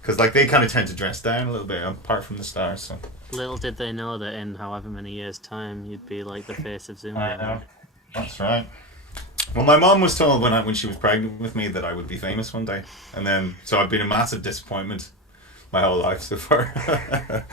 Because like they kind of tend to dress down a little bit apart from the stars. So Little did they know that in however many years' time you'd be like the face of ZoomDown. I know. That's right. Well, my mom was told when she was pregnant with me that I would be famous one day, and then so I've been a massive disappointment my whole life so far.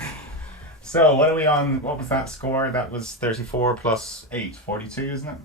So what are we on? What was that score? That was 34 plus 8, 42, isn't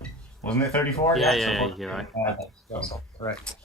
it? Wasn't it 34? Yeah, you're right. That's all correct.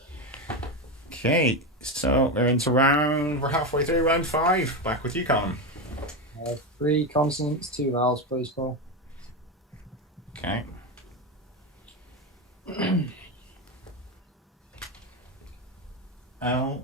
Okay, so we're halfway through round 5. Back with you, Callum. 3 consonants, 2 vowels, please, Paul. Okay. L,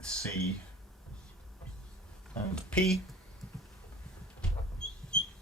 C, and P,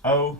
O,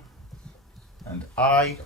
and I.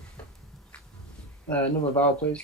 Another vowel, please.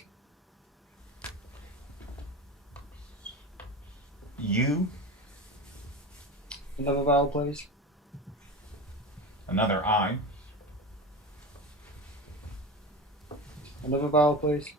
U, Another vowel, please. another I, Another vowel, please.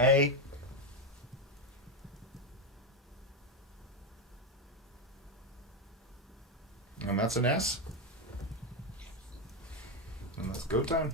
A, and that's an S. And let's go down.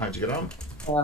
How'd you get on?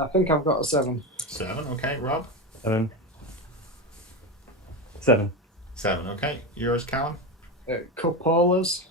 I think I've got a 7. 7, okay. Rob? 7. 7. 7, okay. Yours, Callum? Cupolas.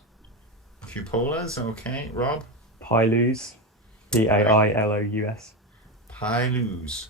Cupolas, okay. Rob? Pilous. Pailous. Pilous.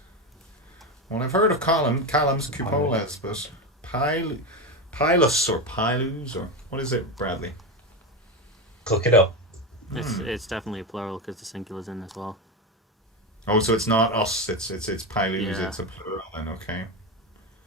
Well, I've heard of Callum's cupolas, but pilus or pilous or what is it, Bradley? Look it up. It's definitely a plural because the singular's in as well. Oh, so it's not us. It's pilous. Yeah. It's a plural. Then okay.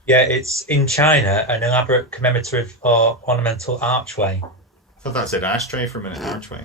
Yeah, it's in China an elaborate commemorative or ornamental archway. I thought that said ashtray for a minute. Archway.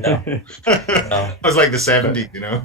No. I was like the 70s, you know.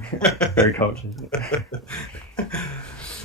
Very cultured.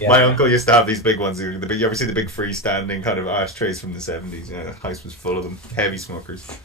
Yeah. My uncle used to have these big ones. You ever see the big freestanding kind of ashtrays from the 70s? Yeah, the house was full of them. Heavy smokers.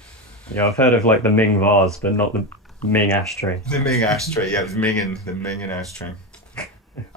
Yeah, I've heard of like the Ming vase, but not the Ming ashtray. The Ming ashtray, yeah, it was the Mingin ashtray.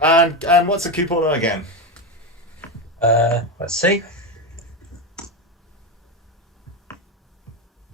And what's a cupola again? Let's see.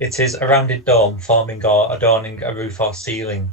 It is a rounded dome forming or adorning a roof or ceiling.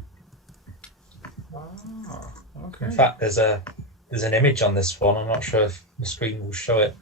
Oh, okay. In fact, there's an image on this one. I'm not sure if the screen will show it.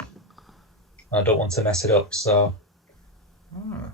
I don't want to mess it up, so. Oh.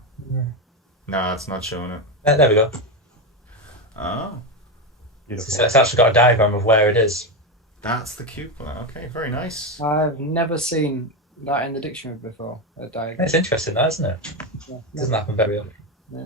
No, it's not showing it. There we go. Oh. Beautiful. It's actually got a diagram of where it is. That's the cupola. Okay, very nice. I've never seen that in the dictionary before. A diagram. It's interesting, that, isn't it? Yeah. It doesn't happen very often. Yeah.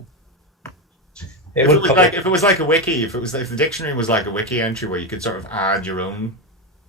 It If would it was probably- like if it was like a wiki, if the dictionary was like a wiki entry where you could sort of add your own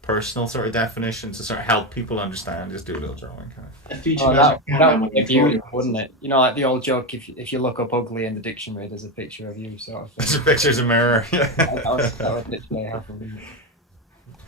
personal sort of definition to sort of help people understand, just do a little drawing kind of. A future Oh, version that of Countdown would would be beautiful, wouldn't it? You know, like the old joke, if you look up ugly in the dictionary, there's a picture of you, sort of thing. There's pictures of mirror. that would literally happen.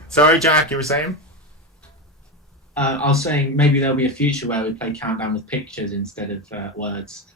Sorry, Jack, you were saying? I was saying maybe there'll be a future where we play Countdown with pictures instead of words.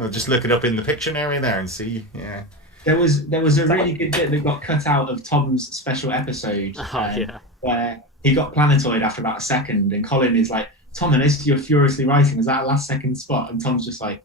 I'll just look it up in the Pictionary there and see. Yeah. There was a really good bit that got cut out of Tom's special episode Oh, yeah. where he got planetoid after about a second, and Colin is like Tom, unless you're furiously writing, is that a last second spot? And Tom's just like,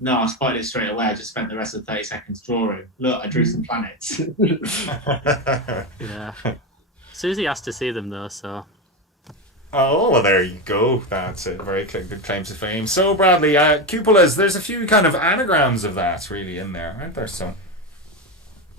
no, I spotted it straight away. I just spent the rest of the 30 seconds drawing. Look, I drew some planets. Yeah. Susie asked to see them though, so. Oh, well, there you go. That's a very good claim to fame. So, Bradley, cupolas, there's a few kind of anagrams of that really in there, aren't there? So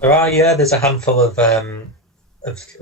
There are, yeah. There's a handful of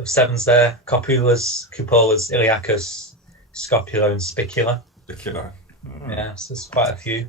sevens there. Copulas, cupolas, iliacus, scopula, and spicula. Spicula. Oh. Yeah, so there's quite a few.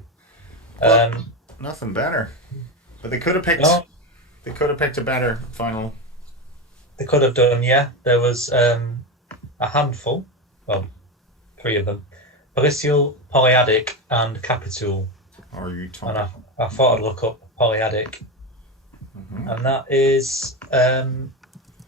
Well, nothing better. But they could have picked. No. They could have picked a better final. They could have done, yeah. There was a handful. Well, 3 of them. Policial, polyadic, and capitule. Are you talking? And I thought I'd look up polyadic. Mm-hmm. And that is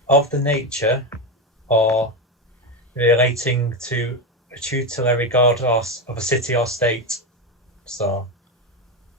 of the nature or relating to a tutelary god of a city or state. So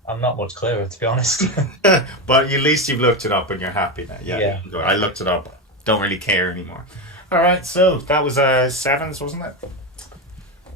I'm not much clearer, to be honest. But at least you've looked it up and you're happy now. Yeah. I looked it up. Don't really care anymore. All right, so that was sevens, wasn't it?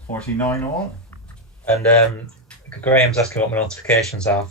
49 all. And Graham's asking what my notifications are.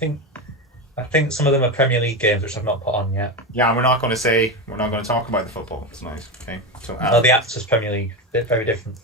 I think some of them are Premier League games, which I've not put on yet. Yeah, we're not going to talk about the football tonight. Okay. So No, the Actors Premier League. They're very different.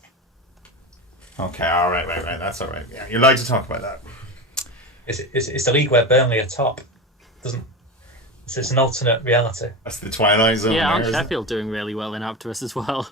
Okay, all right, right. That's all right. Yeah, you're allowed to talk about that. It's the league where Burnley are top. It's an alternate reality. That's the Twilight Zone. Yeah, there, aren't Sheffield doing really well in Actress as well?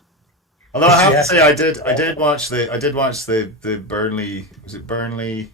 Although I have to say, I did watch the Burnley. Was it Burnley?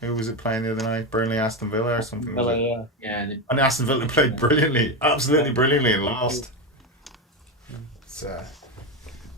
Who was it playing the other night? Burnley, Aston Villa, or something. Villa, yeah. Yeah. And Aston Villa played brilliantly, absolutely brilliantly, and lost.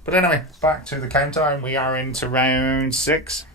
But anyway, back to the countdown. We are into round 6.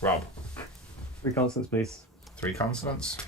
Rob. 3 consonants, please. 3 consonants.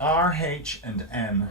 R, H, and N.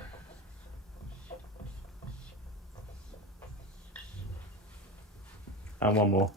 And one more.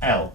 L.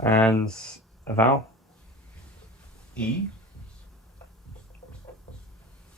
And a vowel. E.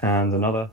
And another.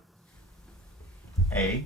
A.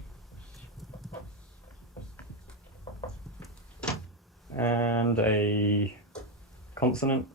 And a consonant.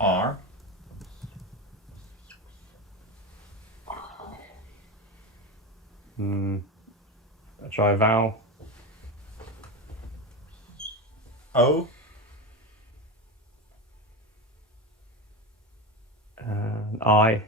R. I'll try a vowel. O. And I.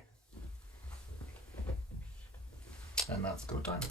And that's Goatdown.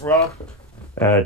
Rob?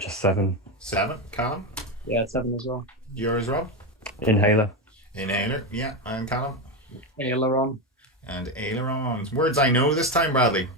Just 7. 7. Callum? Yeah, 7 as well. Yours, Rob? Inhaler. Inhaler, yeah. And Callum? Aileron. And ailerons. Words I know this time, Bradley.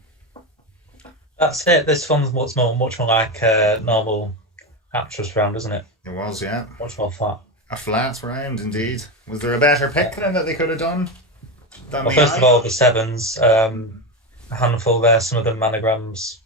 That's it. This one's much more like a normal Actress round, isn't it? It was, yeah. Much more flat. A flat round, indeed. Was there a better pick then that they could have done? Well, first of all, the sevens. A handful there, some of them anagrams.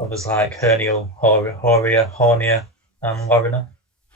Others like hernial, horia, hornia, and lorina.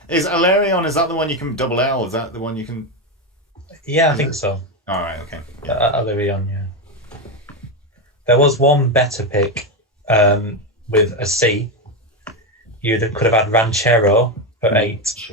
Is Alarion, is that the one you can double L? Is that the one you can... Yeah, I think so. All right, okay. Yeah. Alarion, yeah. There was one better pick with a C. You could have had Ranchero for 8.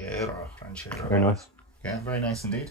Ranchero. Very nice. Yeah, very nice indeed.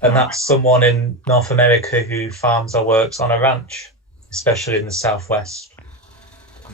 And that's someone in North America who farms or works on a ranch, especially in the Southwest.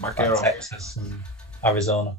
Like Texas and Arizona.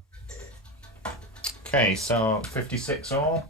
Okay, so 56 all.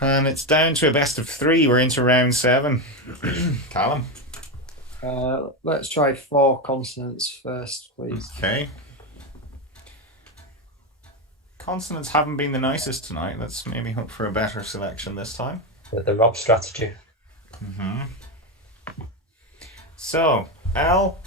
And it's down to a best of 3. We're into round 7. Callum. Let's try 4 consonants first, please. Okay. consonants haven't been the nicest tonight. Let's maybe hope for a better selection this time. The Rob strategy. So, L.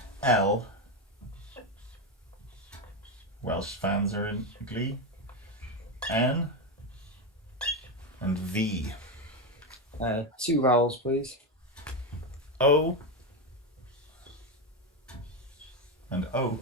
Welsh fans are in glee. N. And V. 2 vowels, please. O. And O.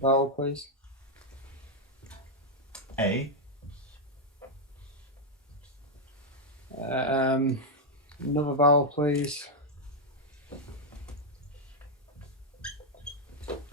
Vowel, please. A. Another vowel, please.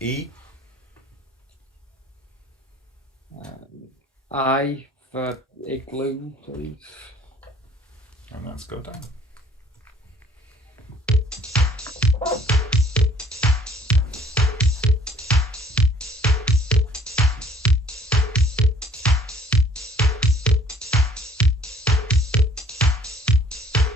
E. I for igloo, please. And let's go down.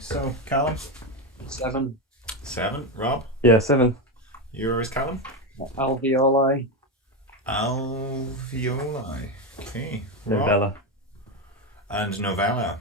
So, Callum? 7. 7. Rob? Yeah, 7. Yours, Callum? Alveoli. Alveoli. Okay. Rob? Novella. And novella.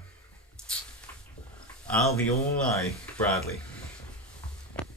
Alveoli, Bradley.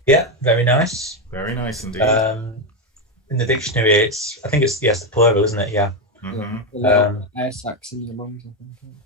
Yeah, very nice. Very nice indeed. In the dictionary, I think it's the plural, isn't it? Yeah. Air sacs in your lungs, I think.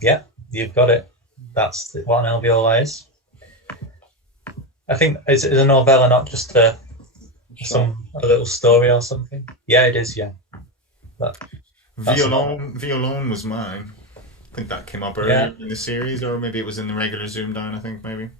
Yeah, you've got it. That's what an alveoli is. I think is a novella not just a little story or something? Yeah, it is. Yeah. Violon was mine. I think that came up earlier in the series, or maybe it was in the regular ZoomDown. I think maybe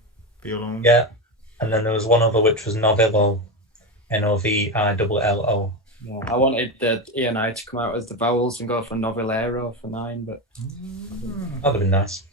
Violon. Yeah, and then there was one other which was novillo, Novillo. Yeah, I wanted the E and I to come out as the vowels and go for novellero for 9, but That would have been nice.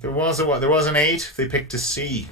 There was an 8. They picked a C.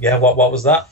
Yeah, what was that?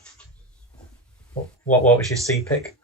What was your C pick?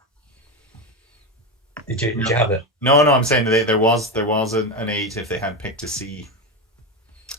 Did you have it? No, I'm saying that there was an 8 if they had picked a C.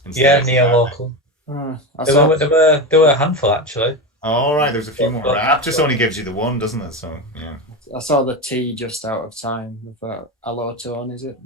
Yeah, neo-local. There were a handful actually. All right, there's a few more. App just only gives you the one, doesn't it? So yeah. I saw the T just out of time with allotone, is it?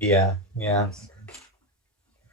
Yeah.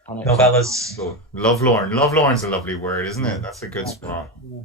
Novellas. Lovelorn. Lovelorn's a lovely word, isn't it? That's a good spot. Yeah.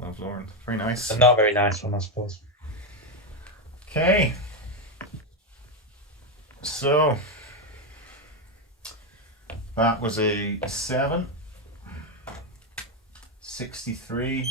Lovelorn. Very nice. A not very nice one, I suppose. Okay. So that was a 7. 63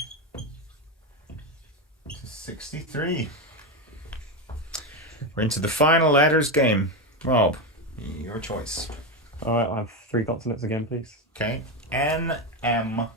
to 63. We're into the final letters game. Rob, your choice. All right, I have 3 consonants again, please. Okay. N, M,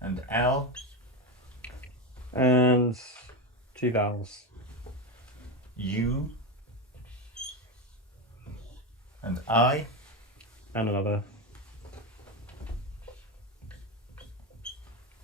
and L. And 2 vowels. U, and I. And another.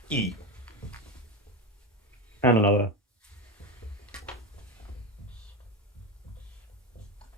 E. And another.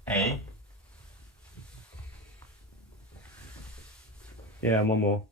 A. Yeah, and one more.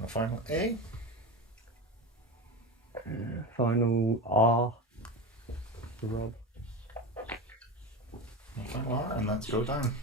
The final A. Final R. For Rob. The final R, and let's go down.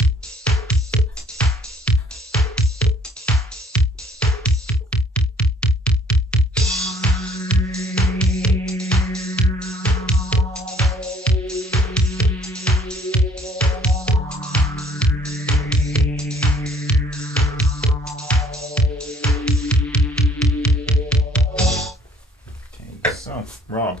Rob.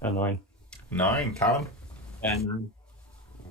A 9. 9. Callum? And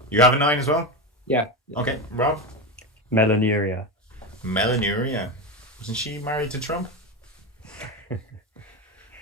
You have a 9 as well? yeah. Okay. Rob? Melanuria. Melanuria. Wasn't she married to Trump?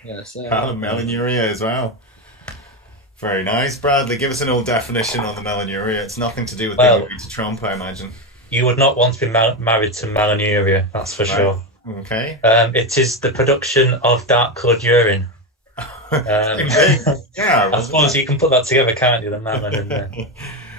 Yes. Melanuria as well. Very nice, Bradley. Give us an old definition on the melanuria. It's nothing to do with being married to Trump, I imagine. You would not want to be married to melanuria, that's for sure. Okay. It is the production of dark-coloured urine. Yeah. I suppose you can put that together, can't you? The melon and the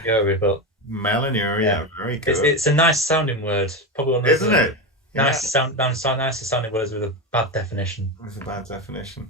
urine, but melanuria, very good. It's a nice sounding word, probably one of Isn't it? nicer sounding words with a bad definition. It's a bad definition.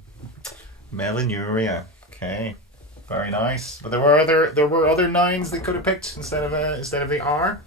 Melanuria. Okay. Very nice. But there were other nines they could have picked instead of the R.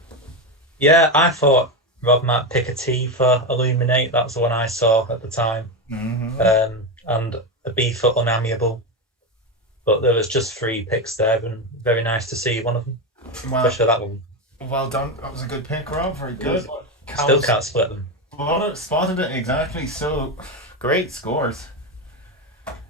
Yeah, I thought Rob might pick a T for illuminate. That's the one I saw at the time. Mm-hmm. And a B for unamiable. But there was just 3 picks there, and very nice to see one of them. Well, especially that one. Well done. That was a good pick, Rob. Very good. Still can't split them. Spotted it exactly. So great scores.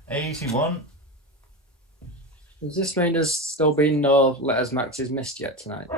81. Does this mean there's still been no letters Max's missed yet tonight?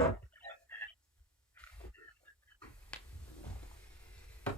I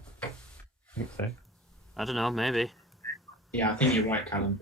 think so. I don't know, maybe. Yeah, I think you're right, Callum.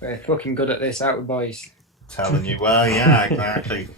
We're fucking good at this, aren't we, boys? Telling you, well, yeah, exactly.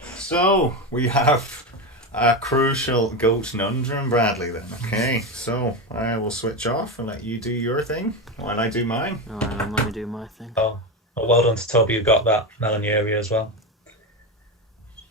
So we have a crucial goat conundrum, Bradley. Then, okay. So I will switch off and let you do your thing while I do mine. Let me do my thing. Oh, well done to Toby. You got that melanuria as well.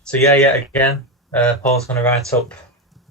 So yeah, again, Paul's going to write up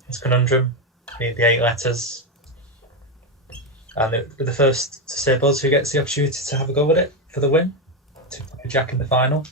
his conundrum, the 8 letters, and the first to say buzz who gets the opportunity to have a go at it for the win, to play Jack in the final.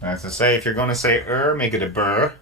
As I say, if you're going to say make it a burr,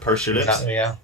purse your lips. Exactly, yeah.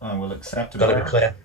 I will accept it. Got to be clear.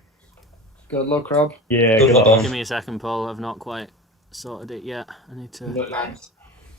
Good luck, Rob. Yeah, Good luck, Give me a second, Paul. I've not quite sorted it yet. I need to. Look, lads.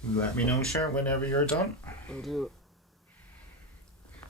Let me know, sure, whenever you're done. I'll do it.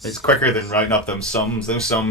It's quicker than writing up those sums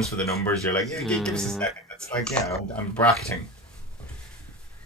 for the numbers. You're like, yeah, give us a second. It's like, yeah, I'm bracketing.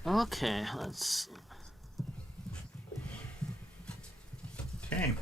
Okay, let's. Okay.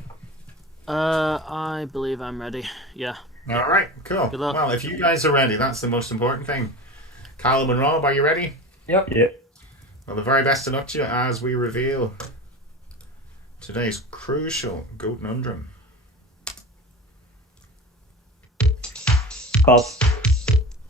I believe I'm ready. Yeah. All right, cool. Good luck. Well, if you guys are ready, that's the most important thing. Callum and Rob, are you ready? Yep. Well, the very best of luck to you as we reveal today's crucial goat conundrum. Pass.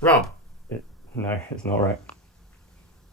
Rob. No, it's not right.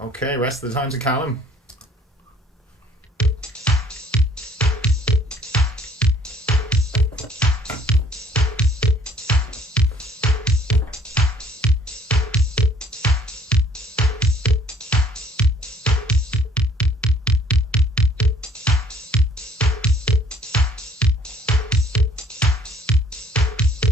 Okay, rest of the time to Callum.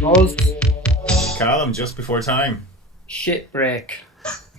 Buzz. Callum, just before time. Shit break.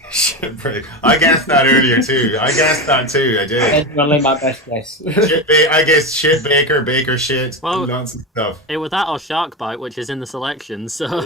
Shitbreak. I guessed that earlier too. I did. Genuinely my best guess. I guess shit baker, baker shit, Well, lots of stuff. It was that or shark bite, which is in the selection. So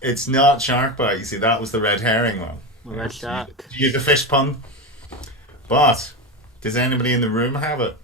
It's not shark bite. You see, that was the red herring one. the red shark. Use a fish pun. But does anybody in the room have it?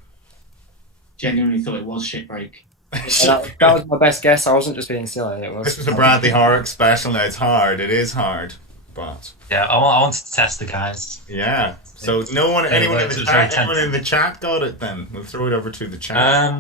Genuinely thought it was shitbreak. that was my best guess. I wasn't just being silly. It was. This was a Bradley Horrocks special. Now it's hard. It is hard, but Yeah, I wanted to test the guys. yeah. So anyone in the chat got it. Then we'll throw it over to the chat.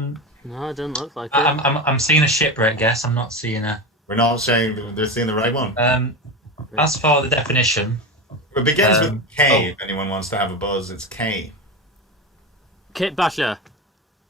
No, it doesn't look like it. I'm seeing a shipwreck guess. I'm not seeing a. We're not saying they're seeing the right one. As for the definition, It begins with K. If anyone wants to have a buzz, it's K. Kit Basher.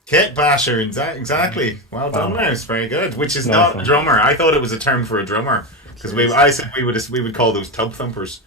Kit Basher, exactly. Well done, Mouse. Very good. Which is not a drummer. I thought it was a term for a drummer because I said we would call those tub thumpers.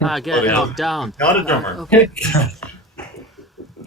Get knocked down. Not a drummer.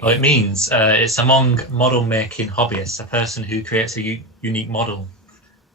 well, it means it's among model making hobbyists, a person who creates a unique model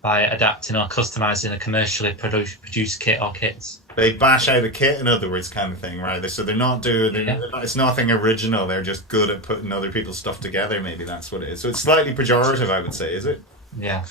by adapting or customizing a commercially produced kit or kits. They bash out a kit, in other words, kind of thing, right? So they're not doing. It's nothing original. They're just good at putting other people's stuff together. Maybe that's what it is. So it's slightly pejorative, I would say. Is it? Yeah.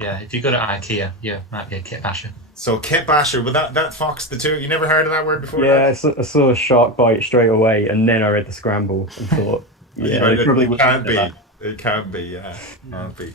Yeah. If you're good at IKEA, you might be a kit basher. So kit basher, but that fox the two. You never heard of that word before? Yeah, I saw a shark bite straight away, and then I read the scramble and thought, yeah, it probably can't be. It can't be. Yeah, can't be.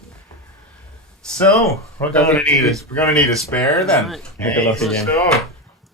So we're gonna need a spare then. Right. Good luck again.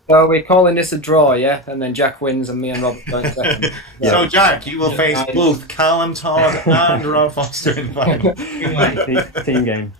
So we're calling this a draw, yeah? And then Jack wins and me and Rob go second. So Jack, you will face both Callum Todd and Rob Foster in the final. Team game.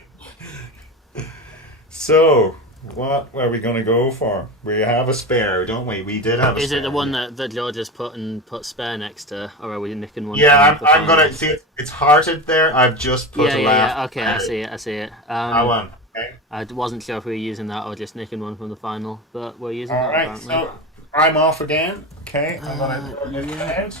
So, what are we going to go for? We have a spare, don't we? We did have a spare. Is it the one that George just put spare next to, or are we nicking one? Yeah, I'm going to see it's hearted there. I've just put a laugh. Yeah. Okay, I see it. I won. Okay. I wasn't sure if we were using that or just nicking one from the final, but we're using that. Alright, apparently. so I'm off again. Okay, I'm going to lift it out.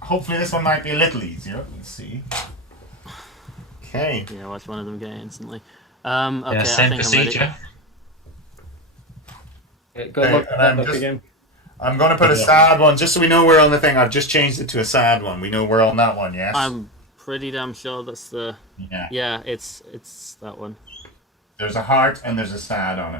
Hopefully this one might be a little easier. Let's see. Okay. Yeah, watch one of them get it instantly. Okay, Yeah, same I think procedure. Good luck again. I'm going to put a sad one, just so we know we're on the thing. I've just changed it to a sad one. We know we're on that one, yes? I'm pretty damn sure that's the... Yeah. Yeah, it's that one. There's a heart and there's a sad on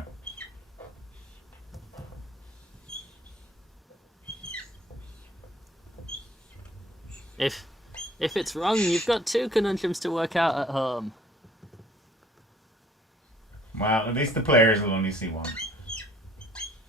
it. If it's wrong, you've got two conundrums to work out at home. Well, at least the players will only see one.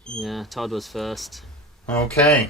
Yeah, Todd was first. Okay.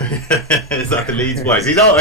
Is that the Leeds boys? He's all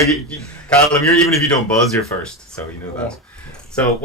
Callum. Even if you don't buzz, you're first, so you know that. So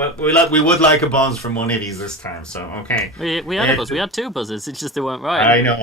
we would like a buzz from one of these this time. So okay. We had a buzz. We had two buzzers. It's just they weren't right. I know.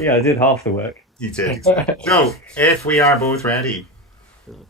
Yeah, I did half the work. You did. So if we are both ready,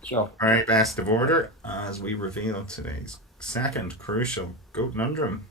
Sure. all right, best of order as we reveal today's second crucial goat conundrum.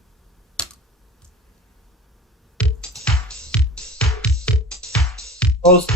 Buzz.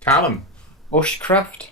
Callum. Bushcraft.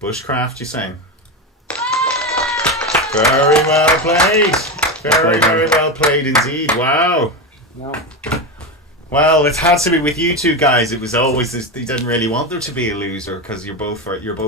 Bushcraft, you saying? Very well played. Very well played indeed. Wow. No. Well, it's had to be with you two guys. It was always this. He didn't really want there to be a loser because you're both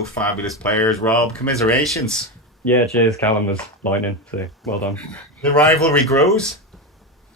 fabulous players. Rob, commiserations. Yeah, cheers. Callum was lightning, so well done. The rivalry grows.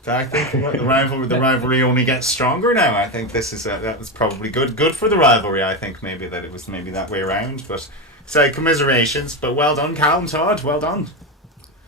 I think the rivalry only gets stronger now. I think this is that was probably good for the rivalry. I think maybe that it was maybe that way around. But so commiserations. But well done, Callum Todd. Well done.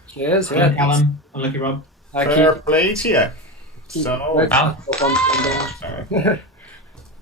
Cheers. Unlucky Yeah. Callum. Unlucky Rob. Fair play to you. So,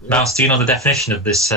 Mouse, do you know the definition of this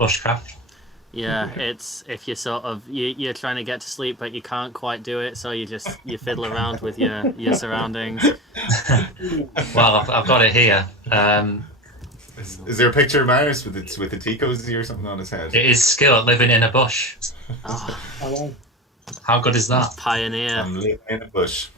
bushcraft? Yeah, it's if you're sort of you're trying to get to sleep but you can't quite do it, so you fiddle around with your surroundings. Well, I've got it here. is there a picture of Mouse with the tea cozy or something on his head? It is skill at living in a bush. Oh, How good is that? pioneer. I'm living in a bush.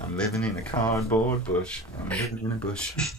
I'm living in a cardboard bush. I'm living in a bush.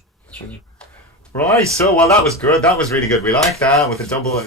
Right, so well that was good. That was really good. We like that with the double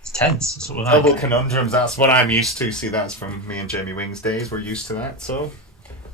It's tense. That's what we double like. conundrums. That's what I'm used to. See, that's from me and Jamie Wing's days. We're used to that. So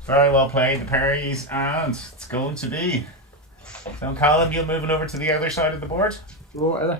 very well played, the parries, and it's going to be. So Callum, you're moving over to the other side of the board.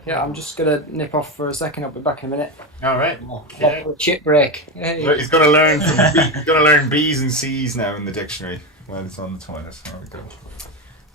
Yeah, I'm just gonna nip off for a second. I'll be back in a minute. All right. Okay. Chip break. Hey. He's going to learn he's going to learn B's and C's now in the dictionary while it's on the toilet. There we go.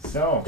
So.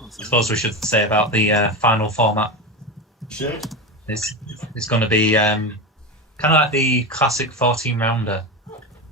I suppose we should say about the final format. Should. It's going to be kind of like the classic 14-rounder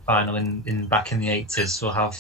final in back in the 80s. We'll have,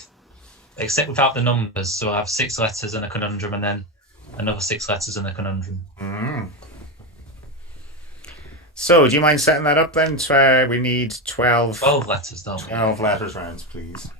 except without the numbers, so we'll have 6 letters and a conundrum, and then another 6 letters and a conundrum. Mm. So, do you mind setting that up then? We need 12 letters, don't we? 12 letters rounds, please.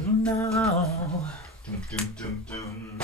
No. Dum, dum, dum, dum.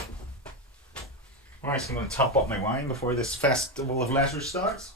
Alright, so I'm going to top up my wine before this festival of letters starts.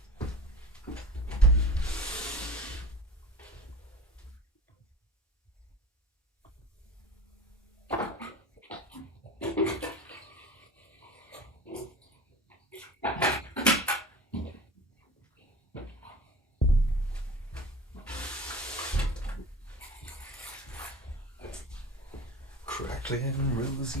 Jacqueline Rosie.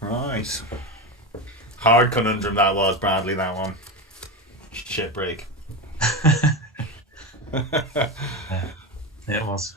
Right. Hard conundrum that was, Bradley, that one. Shit break. It was.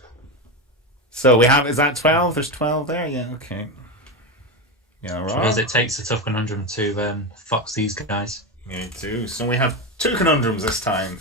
So we have, is that 12? There's 12 there? Yeah, okay. Yeah, right. Because it takes a tough conundrum to fox these guys. Me too. So we have 2 conundrums this time.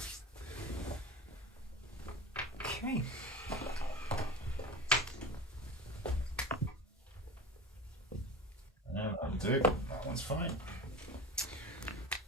Okay. That'll do. That one's fine.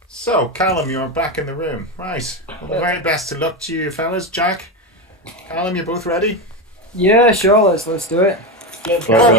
So, Callum, you're back in the room. Right. Well, the very best of luck to you, fellas. Jack, Callum, you both ready? Yeah, sure. Let's do it. Before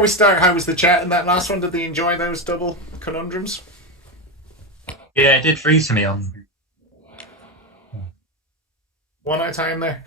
we start, how was the chat in that last one? Did they enjoy those double conundrums? Yeah, it did freeze for me on. One at a time there.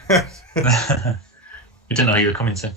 We didn't know you were coming to.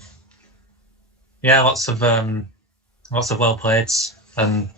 Yeah, lots of well played and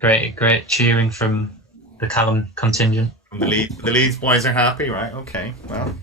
great cheering from the Callum contingent. From the Leeds boys are happy, right? Okay, well,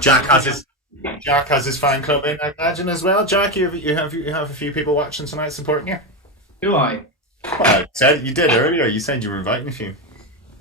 Jack has his fan club in, I imagine, as well. Jack, you have a few people watching tonight supporting you. Do I? Well, you did earlier. You said you were inviting a few.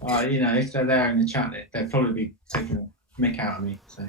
If they're there in the chat, they'd probably be taking a mick out of me. So.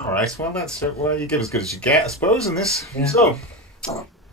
All right. Well, you give as good as you get, I suppose, in this. Yeah. So,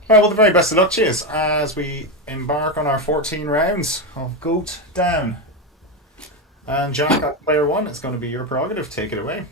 well, the very best of luck to you as we embark on our 14 rounds of Goatdown. And Jack, at player 1, it's going to be your prerogative. Take it away.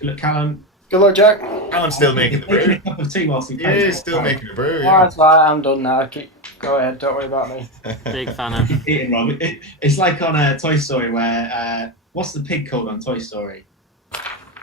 Look, Callum. Good luck, Jack. Callum's still making the brew. Making a cup of tea whilst he Yeah, plays. he's still making the brew. Oh, Yeah. that's right. I'm done now. Go ahead. Don't worry about me. Big fan of. Eating, Rob. It's like on Toy Story where what's the pig called on Toy Story?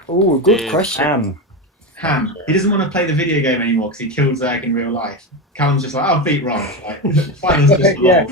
Oh, good question. Ham. He doesn't want to play the video game anymore because he killed Zerg in real life. Callum's just like, I'll beat Rob. Like, finals just Yeah.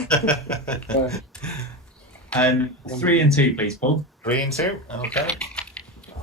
3 and 2, please, Paul. 3 and 2. Okay.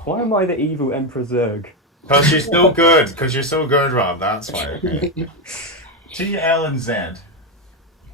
Why am I the evil Emperor Zerg? Because you're so good. Because you're so good, Rob. That's why. Okay. T, L, and Z.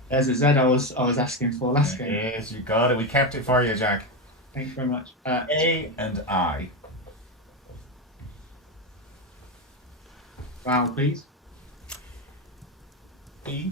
There's a Z I was asking for last game. Yes, you got it. We kept it for you, Jack. Thank you very much. A and I. Vowel, please. E.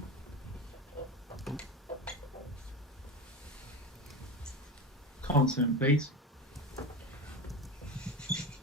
Consonant, please.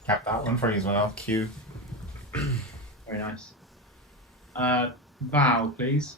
Kept that one for you as well. Q. Very nice. Vowel, please.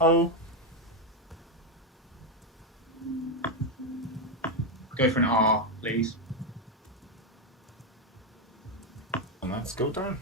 O. Go for an R, please. And that's Goatdown.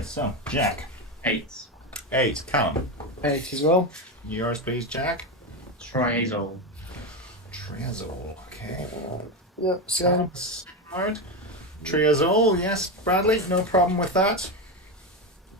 So, Jack. 8. 8. Callum. 8 as well. Yours, please, Jack. Triazole. Triazole. Okay. Yep, same. Smart. Triazole, yes. Bradley, no problem with that.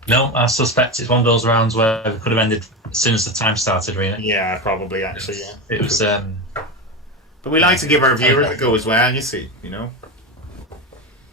No, I suspect it's one of those rounds where it could have ended as soon as the time started, really. Yeah, probably, actually, yeah. It was. But we like to give our viewers a go as well, you see, you know?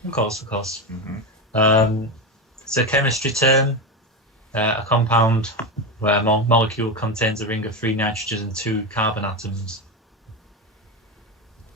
Of course. Mm-hmm. It's a chemistry term, a compound where a molecule contains a ring of 3 nitrogen and 2 carbon atoms.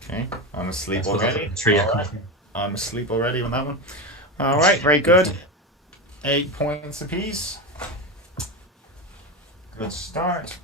Okay, I'm asleep That's already. Right. I'm asleep already on that one. All right, very good. 8 points apiece. Good start.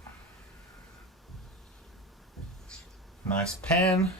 Nice pen.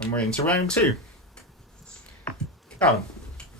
And we're into round 2. Callum.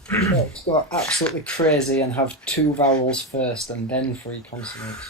Let's go absolutely crazy and have 2 vowels first and then 3 consonants.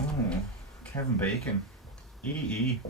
Oh, Kevin Bacon. E.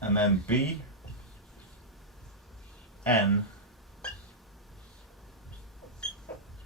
And then B. N.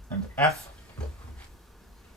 And F.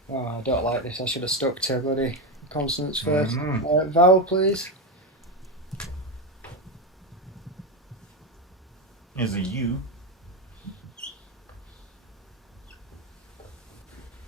Oh, I don't like this. I should have stuck to bloody Consonants first. Vowel, please. Is a U.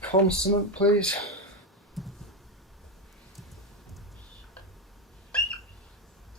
Consonant, please.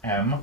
M.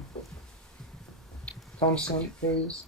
Consonant, please.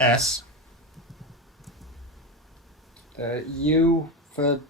S. U for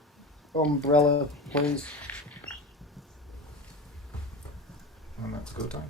umbrella, please. And that's good time.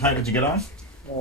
How did you get on?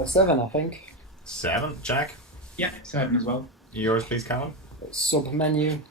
7, I think. 7, Jack. Yeah, 7 as well. Yours, please, Callum. Sub menu.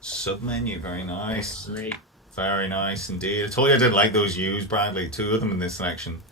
Sub menu, very nice. 3. Very nice indeed. I told you I did like those U's, Bradley. 2 of them in this selection.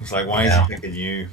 It's like, why is he picking U?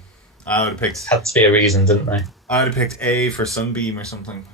I would have picked. Had to be a reason, didn't they? I would have picked A for Sunbeam or something.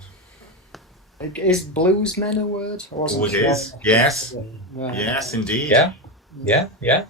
Is bluesmen a word? I wasn't it sure. is. Yes. Yeah. Yes, indeed. Yeah,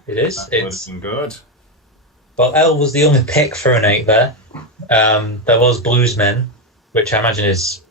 it is. That would have been good. Well, L was the only pick for an 8 there. There was Bluesmen, which I imagine is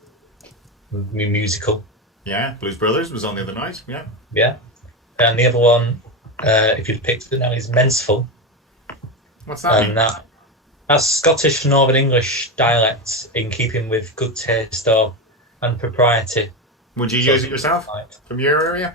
musical. Yeah, Blues Brothers was on the other night. Yeah. Yeah. And the other one, if you'd picked it now, is Menseful. What's that mean? That's Scottish Northern English dialect in keeping with good taste and propriety. Would you use it yourself from your area?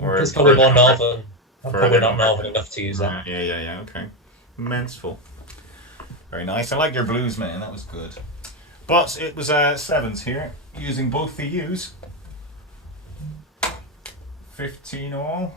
Or it's probably more northern. I'm probably not northern enough to use that. Yeah, okay. Menseful. Very nice. I like your blues, man. That was good. But it was 7s here, using both the U's. 15 all.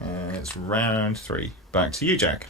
And it's round 3. Back to you, Jack.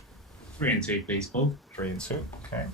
3 and 2, please, Paul. 3 and 2, okay.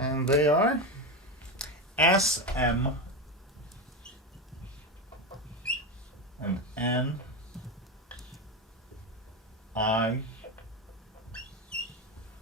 And they are SM and N I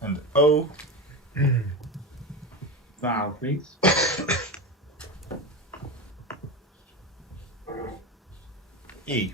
and O. Vowel, please. E.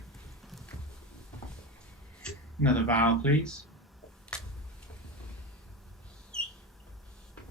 Another vowel, please.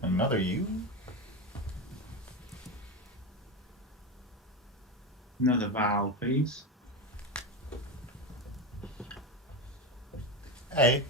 Another U. Another vowel, please. A.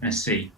And a C.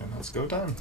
And let's go down.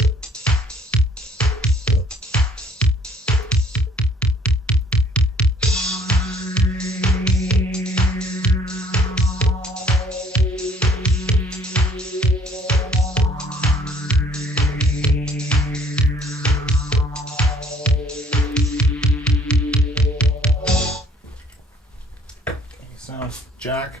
Jack.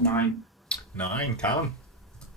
9. 9, Callum.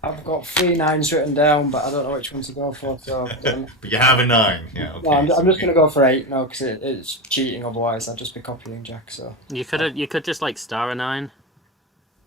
I've got 3 9s written down, but I don't know which one to go for. So, But you have a 9, yeah. Okay. no, I'm just going to go for 8 now because it's cheating. Otherwise, I'd just be copying Jack. So You could just like star a 9.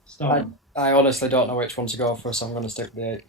Start. I honestly don't know which one to go for, so I'm going to stick with the 8.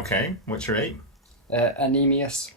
Okay, what's your 8? Anemius.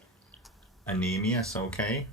Anemius, okay.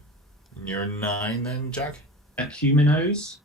And your 9 then, Jack? Ecumenos.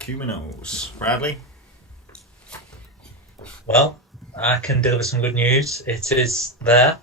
Cuminos. Bradley? Well, I can deliver some good news. It is there.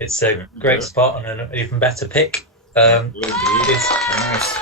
It's a great spot and an even better pick. It's Nice.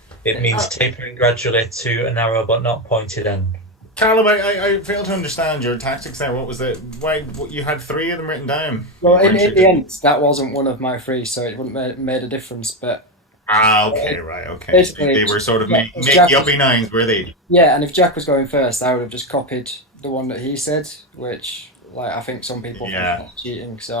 It means tapering gradually to a narrow but not pointed end. Callum, I fail to understand your tactics there. What was it? Why you had 3 of them written down? Well, in the end, that wasn't one of my 3, so it wouldn't have made a difference. But okay, right, okay. Basically, they were sort of make yuppie 9s, were they? Yeah, and if Jack was going first, I would have just copied the one that he said, which, like, I think some people think that's cheating. So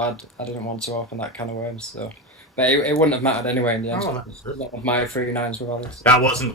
I didn't want to open that can of worms. So, but it wouldn't have mattered anyway in the end. None of my 3 9s were valid. That wasn't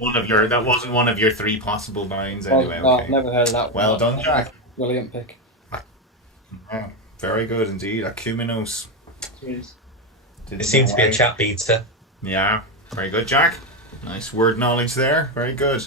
one of your 3 possible 9s anyway. No, Okay. I've never heard of that. Well done, Jack. Brilliant pick. Oh, very good indeed. Acuminos. Cheers. It seems to be a chat beater. Yeah, very good, Jack. Nice word knowledge there. Very good.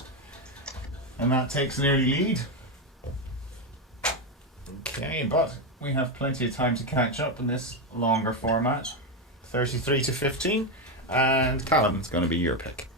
And that takes an early lead. Okay, but we have plenty of time to catch up in this longer format. 33-15. And Callum, it's going to be your pick.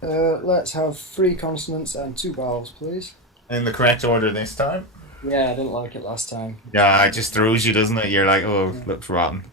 Let's have 3 consonants and 2 vowels, please. In the correct order this time. Yeah, I didn't like it last time. Yeah, it just throws you, doesn't it? You're like, oh, looks rotten.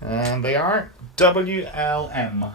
And they are WLM.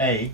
A.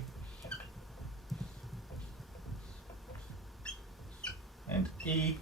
And E.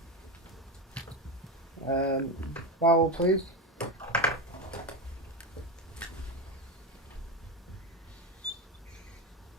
Vowel, please.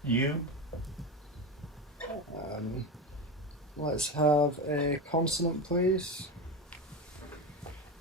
U. Let's have a consonant, please.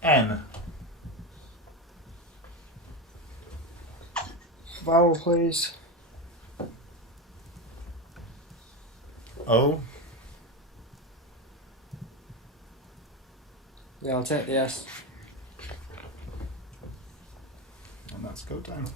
N. Vowel, please. O. Yeah, I'll take the S. And that's Goatdown.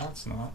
That's not.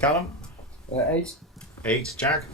Callum? 8. 8, Jack?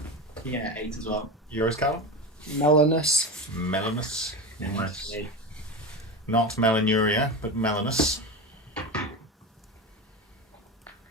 Yeah, 8 as well. Yours, Callum? Melanus. Melanus. Nice. Not melanuria, but melanus.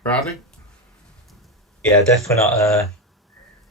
Bradley? Yeah, definitely not a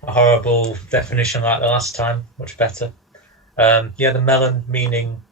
horrible definition like the last time. Much better. Yeah, the melon meaning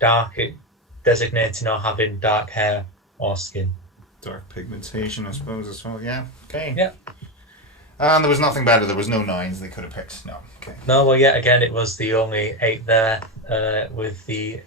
dark, it designating or having dark hair or skin. Dark pigmentation, I suppose, as well. Yeah. Okay. Yeah. And there was nothing better. There was no 9s they could have picked. No. Okay. No, well, yet again, it was the only 8 there with the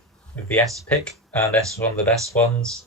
S pick, and S one of the best ones.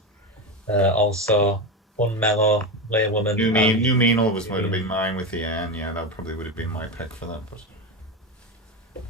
Also, one mellow layer woman. New mean always would have been mine with the N. Yeah, that probably would have been my pick for that. But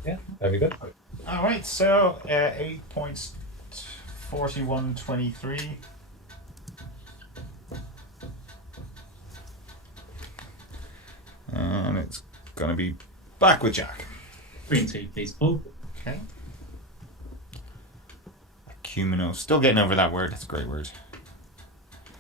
yeah, very good. All right, so 8 points, 41-23. And it's going to be back with Jack. 3 and 2, please, Paul. Okay. Acumino. Still getting over that word. It's a great word.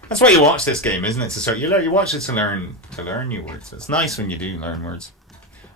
That's why you watch this game, isn't it? To start, you watch it to learn new words. It's nice when you do learn words.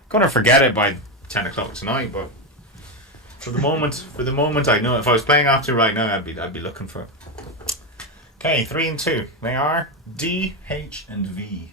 Gonna forget it by 10 o'clock tonight, but for the moment, I know if I was playing after right now, I'd be looking for it. Okay, 3 and 2. They are D, H, and V.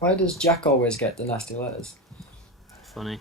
Why does Jack always get the nasty letters? Funny.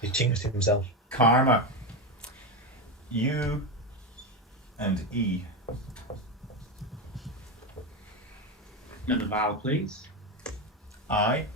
He jinxed himself. Karma. U and E. Another vowel, please. I.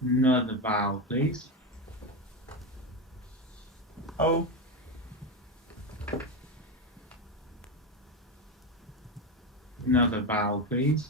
Another vowel, please. O. Another vowel, please.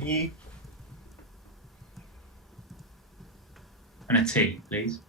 E. And a T, please.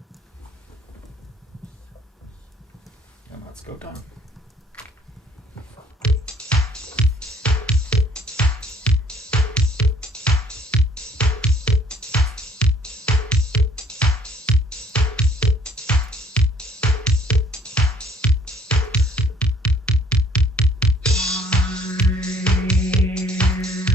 And let's go down.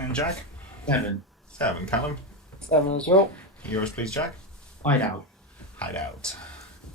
And Jack? 7. 7. Callum? 7 as well. Yours, please, Jack. Hideout. Hideout.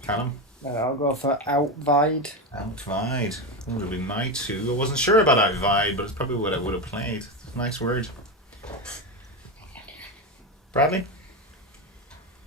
Callum? I'll go for Outvide. Outvide. That would have been my 2. I wasn't sure about Outvide, but it's probably what I would have played. It's a nice word. Bradley?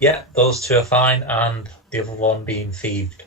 Yeah, those 2 are fine, and the other one being Thieved.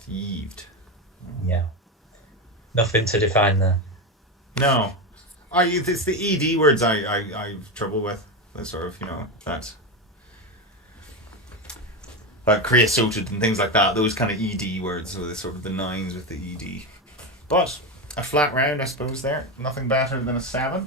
Thieved. Yeah. Nothing to define there. No. It's the ED words I've trouble with. The sort of, that creosoted and things like that. Those kind of ED words, so the sort of the 9s with the ED. But a flat round, I suppose, there. Nothing better than a 7.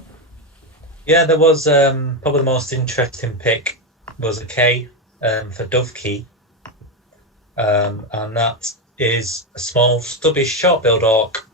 Yeah, there was probably the most interesting pick was a K for Dove Key. And that is a small, stubby, short-billed orc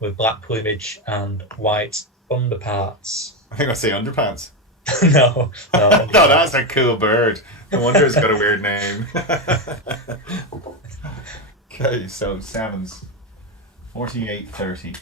with black plumage and white underparts. I think I say underpants. No. No, that's a cool bird. No wonder it's got a weird name. Okay, so 7s. 48-30.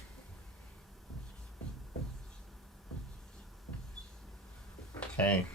Okay.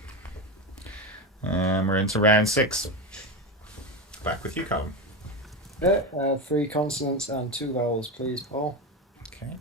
We're into round 6. Back with you, Callum. 3 consonants and 2 vowels, please, Paul. Okay.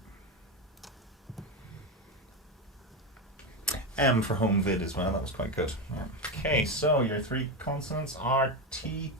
M for home vid as well. That was quite good. Yeah. Okay, so your 3 consonants are T,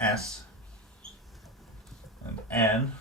S, and N.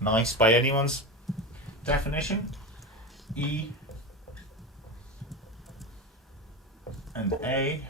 Nice by anyone's definition. E and A.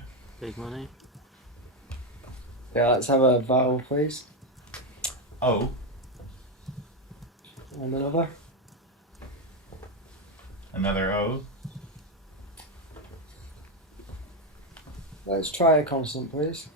Big money. Yeah, let's have a vowel, please. O. And another. Another O. Let's try a consonant, please.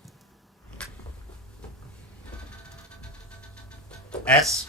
S.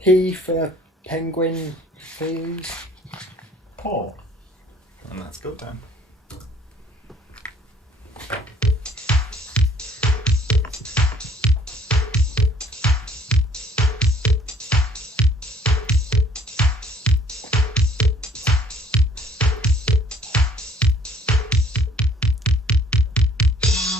P for penguin, please. Paul. And that's Goatdown.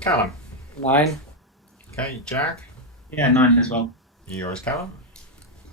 Callum. 9. Okay, Jack. Yeah, 9 as well. Yours, Callum.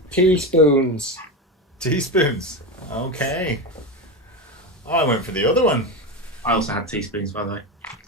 Teaspoons. Teaspoons. Okay. Oh, I went for the other one. I also had teaspoons, by the way.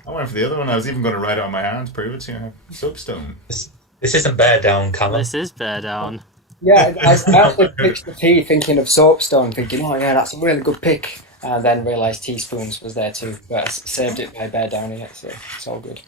I went for the other one. I was even going to write it on my hand to prove it to you. Soapstone. This isn't Bear Down, Callum. This is Bear Down. Yeah, I actually picked the T thinking of soapstone, thinking, oh yeah, that's a really good pick. And then realised teaspoons was there too. But I saved it by Bear Down here, so it's all good.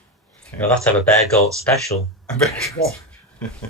Okay. We'll have to have a Bear Goat special.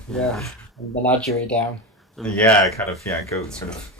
Yeah, and menagerie down. Yeah, kind of, goat sort of.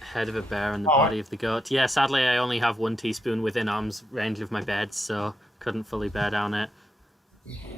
Head of a bear and the body of the goat. Yeah, sadly I only have 1 teaspoon within arm's range of my bed, so couldn't fully bear down it.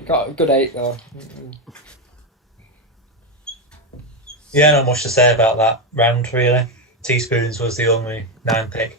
Got a good 8 though. Yeah, not much to say about that round, really. Teaspoons was the only 9 pick.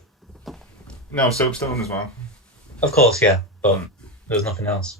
No, soapstone as well. Of course, yeah, but there was nothing else.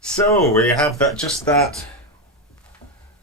So we have just that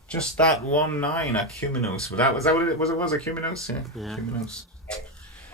1-9 at Cuminos. Was that what it was? It was a Cuminos, yeah. Cuminos.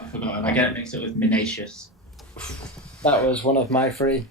I forgot. I get it mixed up with Minacious. That was one of my 3.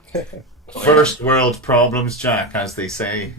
First world problems, Jack, as they say,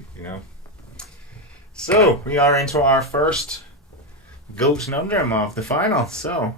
So we are into our first Goat Conundrum of the final. So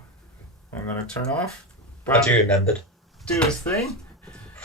I'm going to turn off. Glad you remembered. Do his thing.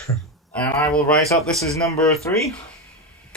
And I will write up. This is number 3.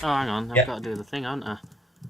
Oh, hang on. I've got to do the thing, haven't I?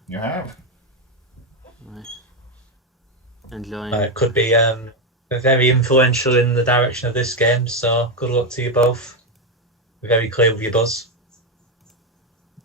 You have. Right. Enjoying. It could be very influential in the direction of this game, so good luck to you both. Be very clear with your buzz.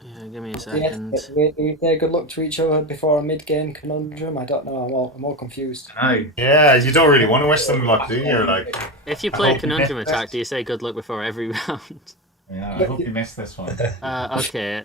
Yeah, give me a second. Do we say good luck to each other before a mid-game conundrum? I don't know. I'm all confused. No. Yeah, you don't really want to wish them luck, do you? You're like, If you play a conundrum attack, do you say good luck before every round? yeah, I hope you missed this one. Okay.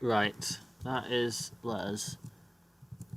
Right. That is letters.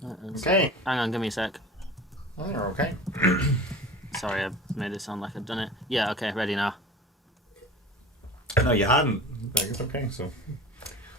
Okay. Hang on, give me a sec. Oh, you're okay. Sorry, I made it sound like I'd done it. Yeah, okay, ready now. No, you hadn't. It's okay, so.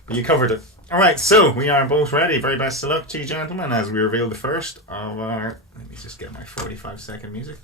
But you covered it. Alright, so we are both ready. Very best of luck to you, gentlemen, as we reveal the first of our. Let me just get my 45-second music.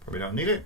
Probably don't need it.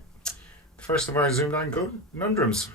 The first of our ZoomDown conundrums.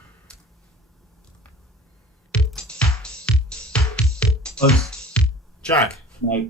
Us. Jack. No.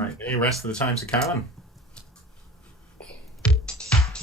Okay, rest of the time to Callum.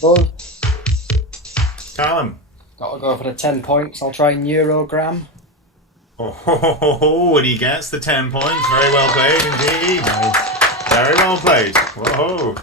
Well, Callum. gotta go for the 10 points. I'll try Neurogram. Oh, and he gets the 10 points. Very well played indeed. Very well played. Whoa.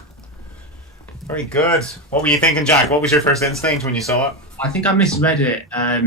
Very good. What were you thinking, Jack? What was your first instinct when you saw it? I think I misread it. I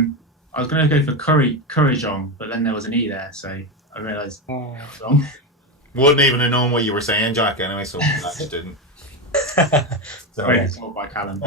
was going to go for Couragong, but then there was an E there, so I realised I was wrong. Wouldn't even have known what you were saying, Jack, anyway, so I just didn't. Sorry, told by Callum.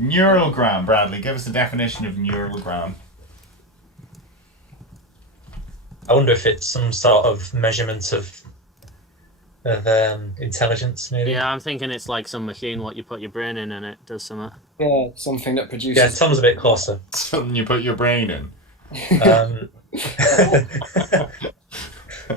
Neurogram, Bradley. Give us a definition of neurogram. I wonder if it's some sort of measurement of intelligence, maybe. Yeah, I'm thinking it's like some machine what you put your brain in and it does something. Yeah, something that produces. Yeah, Tom's a bit closer. Something you put your brain in.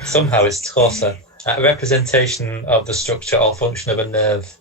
Somehow it's closer. A representation of the structure or function of a nerve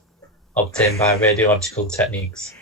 obtained by radiological techniques.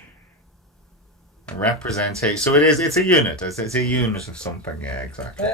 A representation. So it's a unit. It's a unit of something. Yeah, exactly.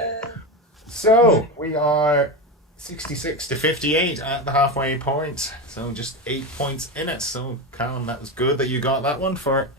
So we are 66 to 58 at the halfway point. So just 8 points in it. So Callum, that was good that you got that one for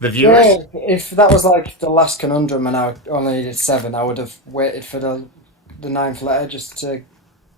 the viewers. Yeah, if that was like the last conundrum and I only needed 7, I would have waited for the 9th letter just to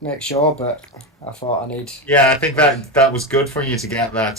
make sure, but I thought I need. Yeah, I think that was good for you to get that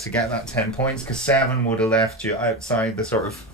10 points, because 7 would have left you outside the sort of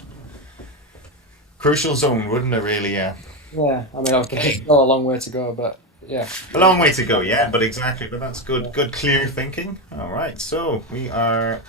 crucial zone, wouldn't it? Really, yeah. Yeah, I mean, I've still a long way to go, but yeah. A long way to go, yeah, but exactly. But that's good, good, clear thinking. All right, so we are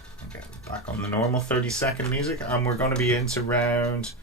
back on the normal 30-second music, and we're going to be into round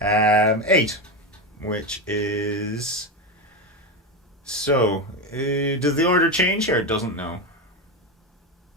8, which is. So, does the order change here? It doesn't know.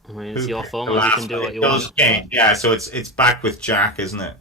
I mean, it's your phone, you can do what you want. Change. Yeah, so it's back with Jack, isn't it?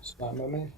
It's fine with me.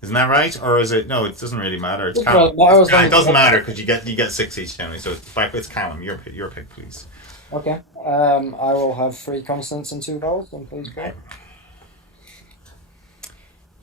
Isn't that right? Or is it? No, it doesn't really matter. It's It Callum. doesn't matter because you get 6 each, Tony. So it's back. It's Callum. Your pick, please. Okay. I will have 3 consonants and 2 vowels, then please go. Okay.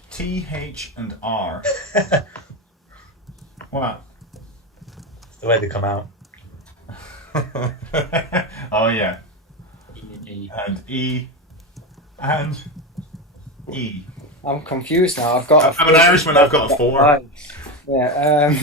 T, H, and R. What? The way they come out. Oh yeah. E. And E. And E. I'm confused now. I've got. I'm an Irishman. I've got a 4. Right. Yeah.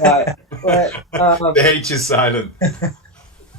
Right. Wait, The H is silent.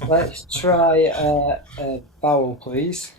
let's try a vowel, please.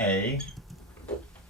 A.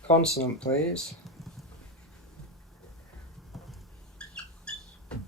Consonant, please.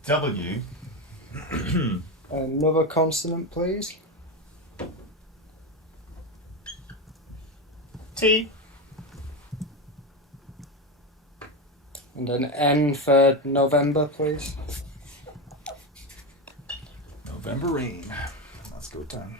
W. Another consonant, please. T. And an N for November, please. November rain. Let's go down.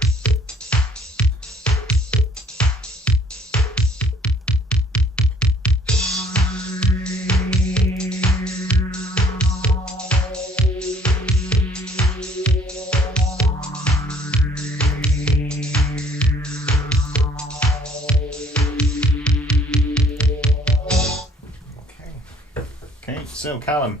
So, Callum.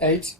8.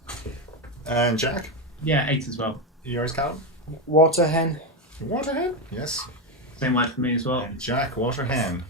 And Jack? Yeah, 8 as well. Yours, Callum? Water hen. Water hen? Yes. Same word for me as well. And Jack, water hen.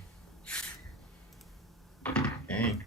Okay.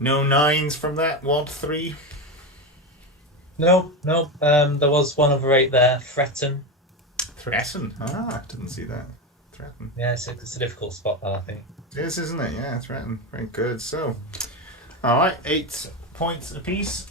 No 9s from that? What, 3? No. There was 1 over 8 there. Threaten. Threaten? Ah, I didn't see that. Threaten. Yeah, it's a difficult spot, that, I think. It is, isn't it? Yeah, threaten. Very good. So, alright, 8 points apiece.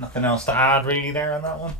Nothing else to add really there on that one.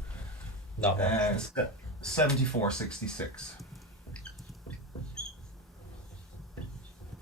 Not much. 74-66.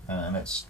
And it's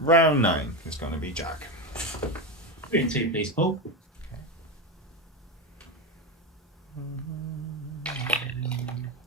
round 9 is going to be Jack. 3 and 2, please, Paul.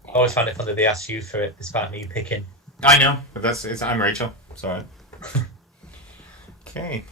I always find it funny they ask you for it, despite me picking. I know, but I'm Rachel. Sorry. Okay.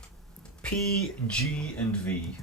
P, G, and V.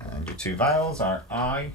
And your 2 vowels are I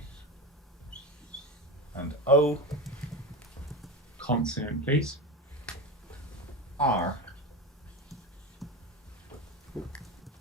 and O. Consonant, please. R.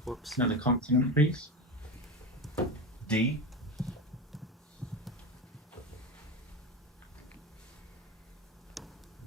Whoops. Another consonant, please. D.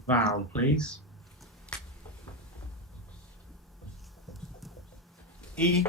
Vowel, please. E.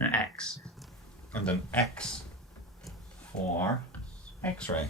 An X. And an X for X-ray.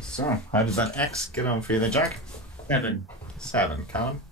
So, how does that X get on for you then, Jack? 7. 7. Callum?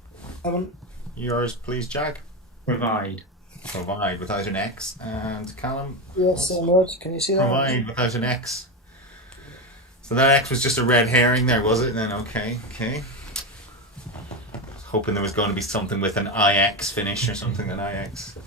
7. Yours, please, Jack. Provide. Provide without an X. And Callum? Yes, same word. Can you see that? Provide without an X. So that X was just a red herring there, was it? Then, okay. I was hoping there was going to be something with an IX finish or something, an IX.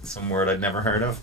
Some word I'd never heard of.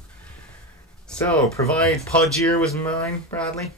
So, provide podgier was mine, Bradley.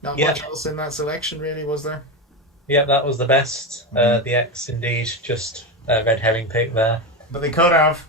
Not much else in that selection, really, was there? Yeah, that was the best. The X, indeed, just a red herring pick there. But they could have.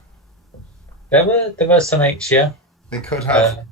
There were some H, yeah. They could have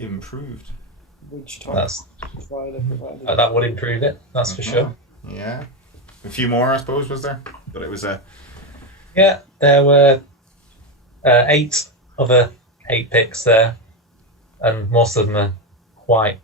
improved. Which type? Provided. That would improve it, that's for sure. Yeah. A few more, I suppose, was there? But it was a... Yeah, there were 8 other 8 picks there. And most of them are quite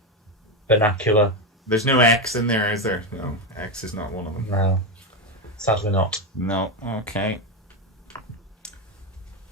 vernacular. There's no X in there, is there? No, X is not one of them. No, sadly not. No, okay.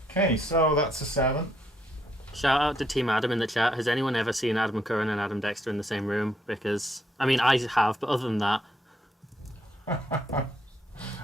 Okay, so that's a 7. Shout out to Team Adam in the chat. Has anyone ever seen Adam Curran and Adam Dexter in the same room? Because, I mean, I have, but other than that... Are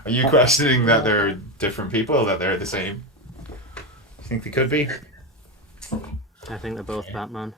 you questioning that they're different people, that they're the same? You think they could be? I think they're both Batman.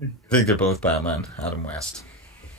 I think they're both Batman, Adam West.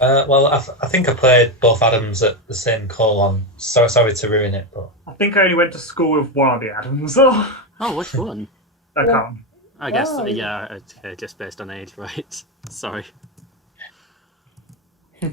Well, I think I played both Adams at the same call on. So sorry to ruin it, but I think I only went to school with one of the Adams. Oh, which one? I can't. I guess, yeah, okay, just based on age, right? Sorry.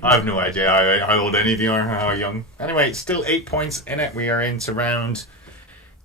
I have no idea how old any of you are, how young. Anyway, still 8 points in it. We are into round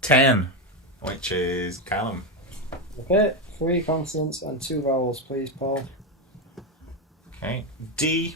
10, which is Callum. Okay, 3 consonants and 2 vowels, please, Paul. Okay, D,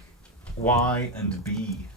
Y, and B.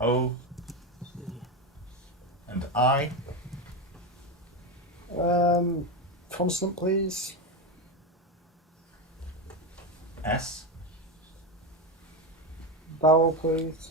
O and I. Consonant, please. S. Vowel, please.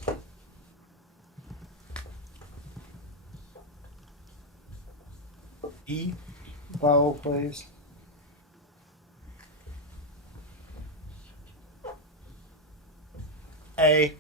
E. Vowel, please. A.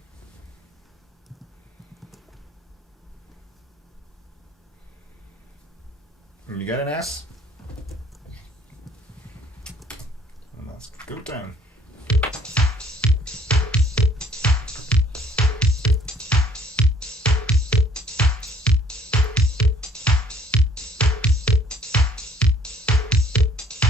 And you got an S. And that's Goatdown.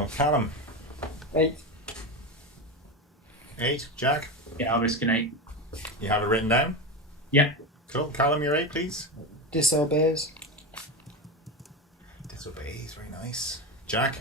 So, Callum. 8. 8. Jack? Yeah, I'll risk an 8. You have it written down? Yeah. Cool. Callum, your 8, please. Disobeys. Disobeys, very nice. Jack?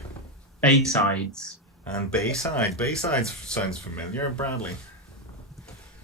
Baysides. And Bayside. Bayside sounds familiar. Bradley?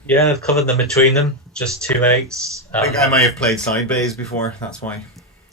Yeah, I've covered them between them. Just 2 8s. I think I might have played side bays before, that's why.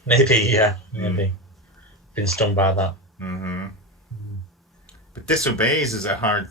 Maybe, yeah. Maybe. Been stung by that. Mm-hmm. But Disobeys is a hard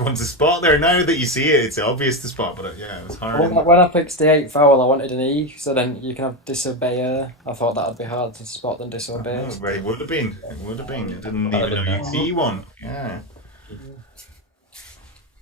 one to spot there. Now that you see it, it's obvious to spot, but yeah, it was hard. When I picked the 8 vowel, I wanted an E, so then you can have disobeyer. I thought that would be hard to spot than disobey. Oh, it would have been. It would have been. You didn't even know you see one. Yeah.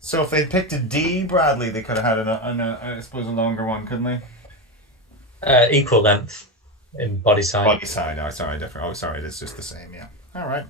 So if they picked a D, Bradley, they could have had I suppose a longer one, couldn't they? Equal length in body side. Body side. Oh, sorry, different. Oh, sorry, it's just the same. Yeah. All right.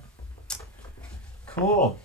Cool.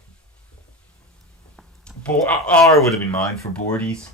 R would have been mine for boardies.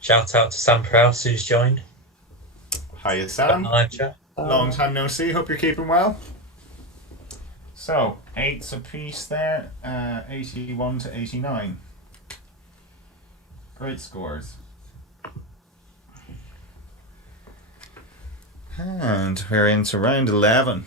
Shout out to Sam Prowse who's joined. Hiya, Sam. Live chat. Long time no see. Hope you're keeping well. So, 8s apiece there. 81 to 89. Great scores. And we're into round 11.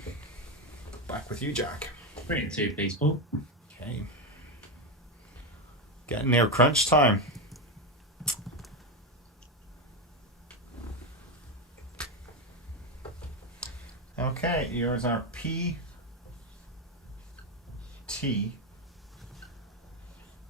Back with you, Jack. Bring it 2, please, Paul. Okay. Getting near crunch time. Okay, yours are P, T,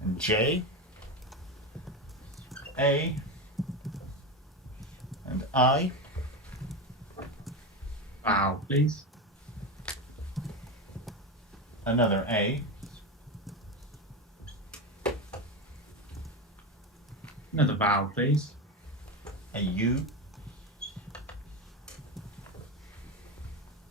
and J, A, and I. Wow, please. Another A. Another vowel, please. A U.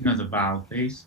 Another vowel, please.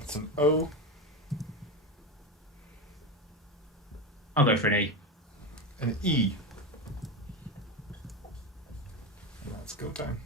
It's an O. I'll go for an E. An E. And that's go time.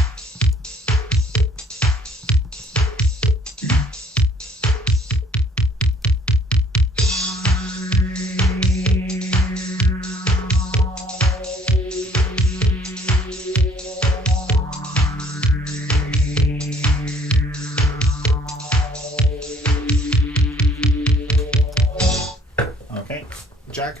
Jack?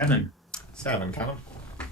7. 7, Callum.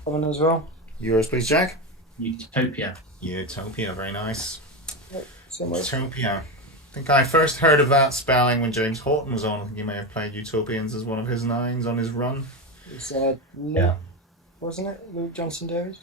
7 as well. Yours, please, Jack. Utopia. Utopia, very nice. Yep, similar. Utopia. I think I first heard of that spelling when James Horton was on. I think he may have played Utopians as one of his 9s on his run. It's Luke, Yeah. wasn't it? Luke Johnson Davies?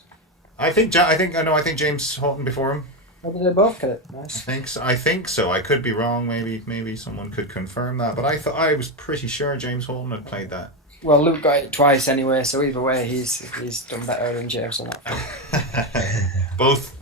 I think James Horton before him. How did they both get it? Nice. I think so. I could be wrong. Maybe someone could confirm that. But I was pretty sure James Horton had played that. Well, Luke got it twice anyway, so either way, he's done better than James on that. Both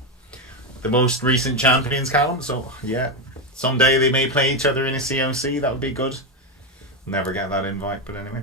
the most recent champions, Callum. So yeah, someday they may play each other in a COC. That would be good. Never get that invite, but anyway.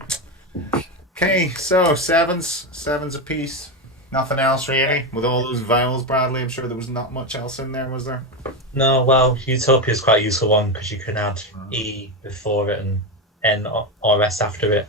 Okay, so sevens apiece. Nothing else really with all those vowels, Bradley. I'm sure there was not much else in there, was there? No, well, Utopia is quite a useful one because you can add E before it and N or S after it.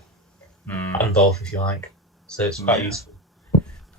And both if you like, so it's quite useful.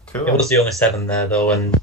Cool. It was the only 7 there though, and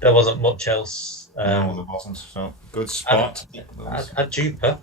there wasn't much else. No, there wasn't. So good spot. At Jupiter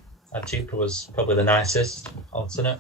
was probably the nicest alternate.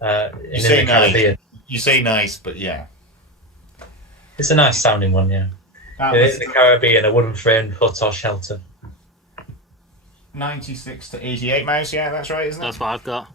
In the Caribbean. You say nice, but yeah, it's a nice sounding one. Yeah, in the Caribbean, a wooden frame hut or shelter. 96 to 88 mouse. Yeah, that's right, isn't it? That's what I've got.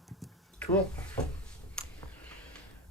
Cool.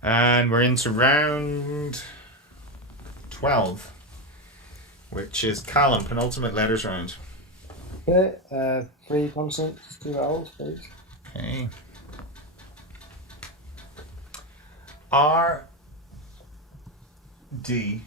And we're into round 12, which is Callum, penultimate letters round. Okay, 3 consonants, 2 vowels, please. Okay. R, D,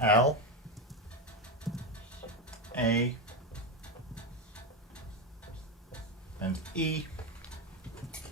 L, A. And E.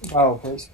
Vowel, please.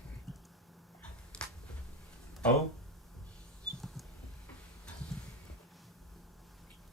O.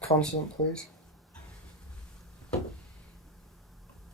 Consonant, please.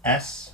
S.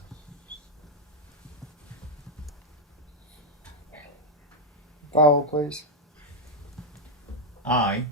Vowel, please. I.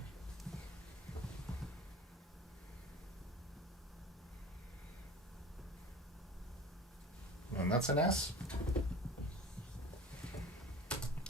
And that's an S.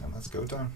And let's go down.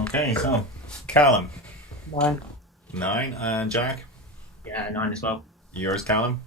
Okay, so Callum. 9. 9, and Jack. Yeah, 9 as well. Yours, Callum.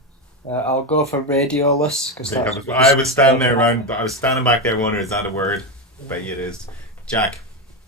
I'll go for radioless because I was standing there around. I was standing back there wondering, is that a word? I bet you it is. Jack.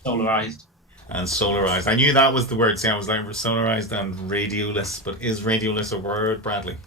Solarized. And solarized. I knew that was the word. See, I was like solarized and radioless, but is radioless a word, Bradley?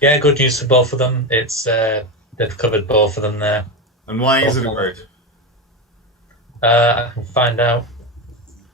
Yeah, good news for both of them. It's they've covered both of them there. And why is it a word? I can find out.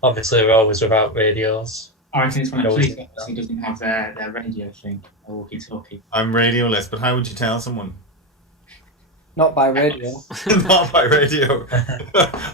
Obviously, we're always without radios. I reckon it's one of No, police officers doesn't have their radio thing, their walkie-talkie. I'm radioless, but how would you tell someone? Not by radio. Not by radio.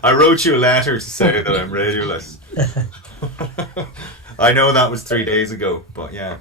I wrote you a letter to say that I'm radioless. I know that was 3 days ago, but yeah.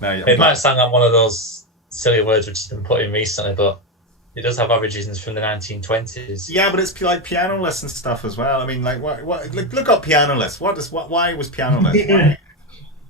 No, It might sound like one of those silly words which has been put in recently, but it does have origins from the 1920s. Yeah, but it's like pianoless and stuff as well. I mean, like, what? Look up pianoless. Why was pianoless? Why?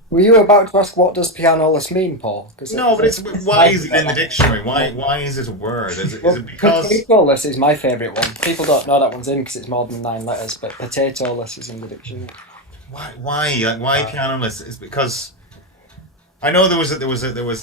Were you about to ask what does pianoless mean, Paul? No, but why is it in the dictionary? Why is it a word? Is it because potatoless is my favourite one. People don't know that one's in because it's more than 9 letters, but potatoless is in the dictionary. why pianoless? Is because I know there was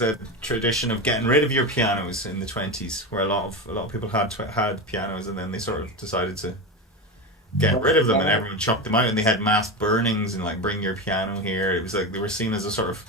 a tradition of getting rid of your pianos in the 20s, where a lot of people had pianos, and then they sort of decided to get rid of them, and everyone chucked them out, and they had mass burnings and like bring your piano here. It was like they were seen as a sort of,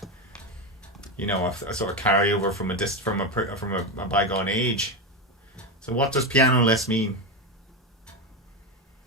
a sort of carryover from a bygone age. So what does pianoless mean?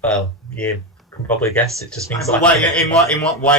Well, you can probably guess it just means why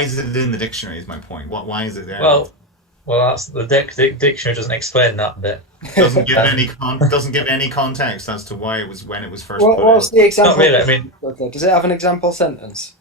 is it in the dictionary? Is my point. Why is it there? Well, that's the dictionary doesn't explain that bit. Doesn't give any context as to why it was when it was first put What's the example? Not really. I mean, does it have an example sentence?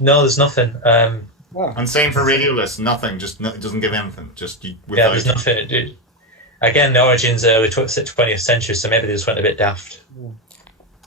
No, there's nothing. And same for radioless, nothing. It doesn't give anything. There's nothing. Again, the origins are early 20th century, so maybe they just went a bit daft.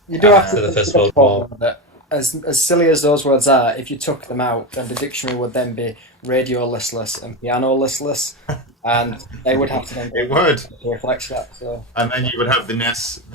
You do have to the First World War. That as silly as those words are, if you took them out, then the dictionary would then be radiolistless and pianolistless, and they would have to then to reflect that. So. And then you would have the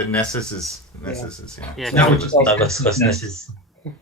nesses.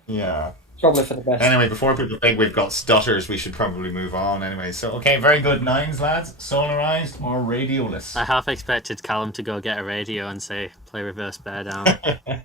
Yeah. Probably for the best. Anyway, before people think we've got stutters, we should probably move on anyway. So, okay, very good. 9s, lads. Solarized or radioless? I half expected Callum to go get a radio and say, play reverse bear down. I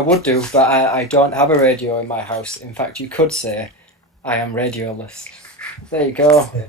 would do, but I don't have a radio in my house. In fact, you could say I am radioless. There you go. Yeah.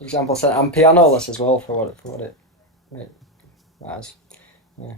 Example set. I'm pianoless as well for what it matters. Yeah.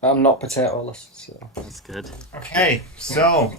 I'm not potatoless, so that's good. Okay, so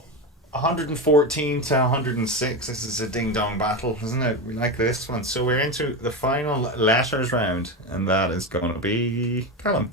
114 to 106. This is a ding-dong battle, isn't it? We like this one. So we're into the final letters round, and that is going to be Callum.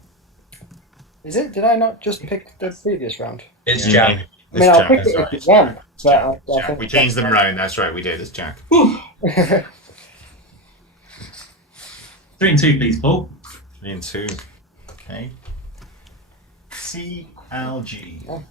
Is it? Did I not just pick the previous round? It's Jack. I mean, I'll pick it again. Jack. We changed them around. That's right, we did. It's Jack. 3 and 2, please, Paul. 3 and 2. Okay. CLG. Oh.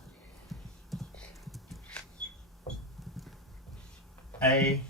A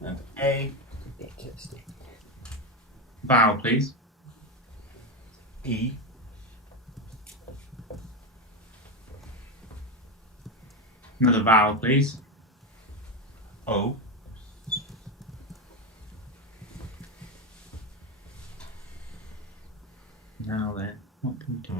and A. Vowel, please. E. Another vowel, please. O. Now then, what can we do?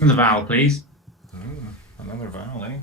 Another vowel, please. Another vowel, eh?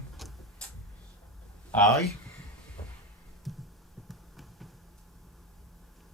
I.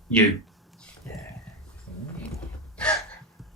You. Yeah.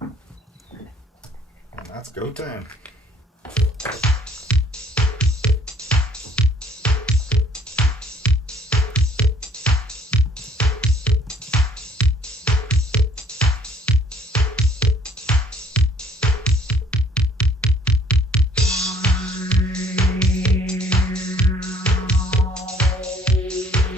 And that's Goatdown.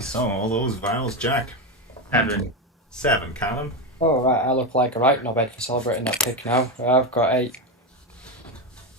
So all those vowels, Jack. 7, Callum. Oh, right, I look like a right knobhead for celebrating that pick now. I've got 8.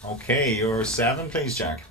Okay, your 7, please, Jack.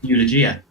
Eulogia.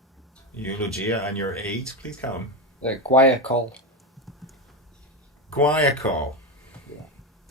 Eulogia, and your 8, please, Callum. Guayacol. Guayacol.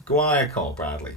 Guayacol, Bradley.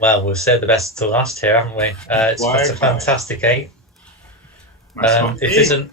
Well, we've saved the best till last here, haven't we? That's a fantastic 8. Nice It isn't.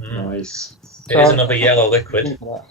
Nice. It is another yellow liquid, but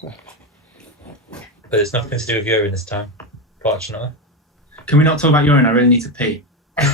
it's nothing to do with urine this time, fortunately. Can we not talk about urine? I really need to pee. Yeah,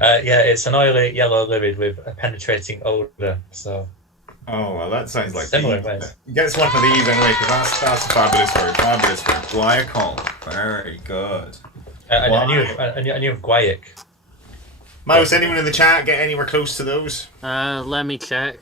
it's an oily yellow liquid with a penetrating odour, so... Oh, well, that sounds like... Similar ways. Get one of these anyway, because that's a fabulous word. Fabulous word. Guayacol. Very good. I knew of guaiac. Mouse, anyone in the chat get anywhere close to those? Let me check.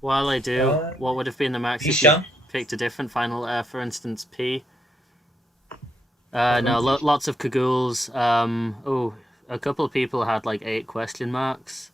While I do, what would have been the max if you picked a different final? For instance, P. No, lots of cagoules. A couple of people had like 8 question marks.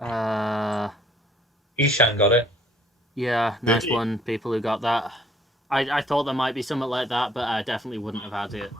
Ishan got it. Yeah, nice one, people who got that. I thought there might be something like that, but I definitely wouldn't have had it.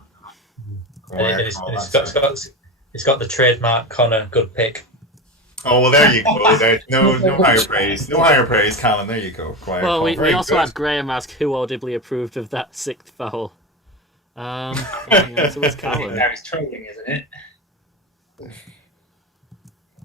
It's got the trademark Connor good pick. Oh, well, there you go. No higher praise. No higher praise, Callum. There you go. Well, we also had Graham ask who audibly approved of that 6th foul. Yeah, so it's Callum. That is trolling, isn't it?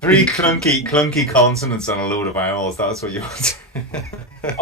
3 clunky consonants on a load of vowels. That's what you want. I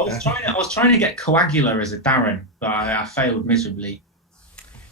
was trying to get coagula as a Darren, but I failed miserably.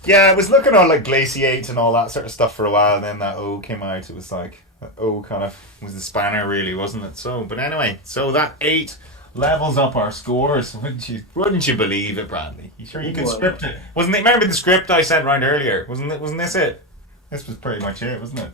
Yeah, I was looking on like glaciate and all that sort of stuff for a while, and then that O came out. It was like that O kind of was the spanner, really, wasn't it? So, but anyway, so that 8 levels up our scores. Wouldn't you believe it, Bradley? You sure you could script it? Wasn't it? Remember the script I sent round earlier? Wasn't this it? This was pretty much it, wasn't it?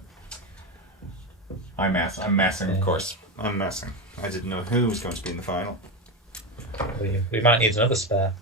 I'm messing, of course. I'm messing. I didn't know who was going to be in the final. We might need another spare.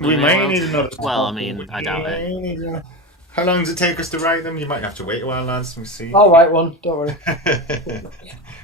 We might need another. Well, I mean, I doubt it. How long does it take us to write them? You might have to wait a while, lads. We'll see. I'll write one, don't worry.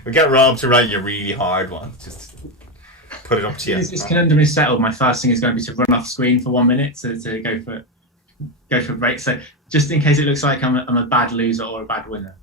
We get Rob to write you a really hard one. Just put it up to you. This conundrum is settled. My first thing is going to be to run off screen for 1 minute to go for a break. So just in case it looks like I'm a bad loser or a bad winner.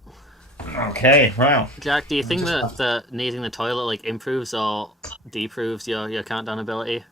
Okay, wow. Jack, do you think that the needing the toilet like improves or deproves your countdown ability?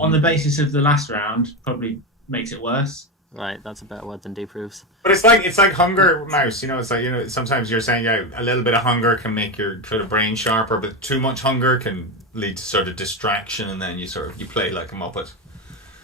On the basis of the last round, probably makes it worse. Right, that's a better word than deproves. But it's like hunger, Mouse. It's like sometimes you're saying a little bit of hunger can make your sort of brain sharper, but too much hunger can lead to sort of distraction, and then you play like a muppet.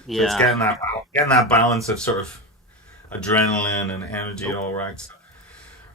Yeah, so it's getting that balance of sort of adrenaline and energy, all right. So,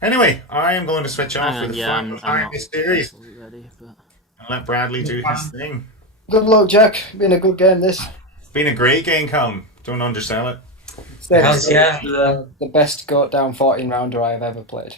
anyway, I am going to switch off with the Finalist series. Ready, but... And let Bradley do his thing. Good luck, Jack. Been a good game, this. It's been a great game, Callum. Don't undersell it. The best Goatdown 14 rounder I have ever played.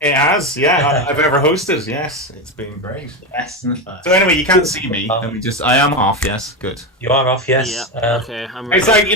It has, yeah. I've ever hosted, yes. It's been great. Best in the first. So anyway, you can't see me. I am off, yes. Good. You are off, yes. Yeah. Okay, I'm ready. It's like,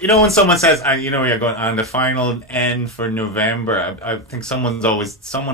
when someone says, and you're going, and the final end for November, I think someone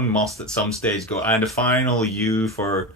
must at some stage go, and the final U for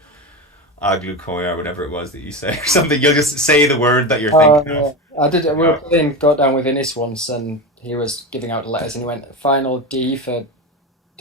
Aglukoya or whatever it was that you say, or something. You'll just say the word that you're thinking of. I did. We were playing Goatdown with Innis once, and he was giving out the letters, and he went, final D for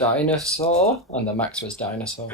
dinosaur, and the max was dinosaur.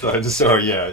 Dinosaur, yeah.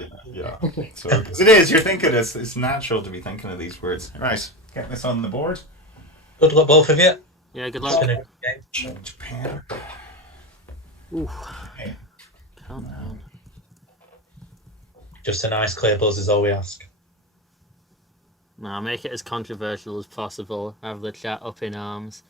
So, 'cause it is, you're thinking, it's natural to be thinking of these words. Right, get this on the board. Good luck, both of you. Yeah, good luck. Japan. Ooh. Okay. Countdown. Just a nice clear buzz is all we ask. Now make it as controversial as possible. Have the chat up in arms.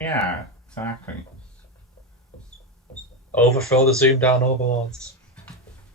Yeah, exactly. Overthrow the ZoomDown overlords.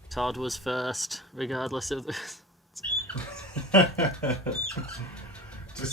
Todd was first, regardless of this.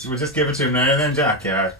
We'll just give it to him now then, Jack. Yeah,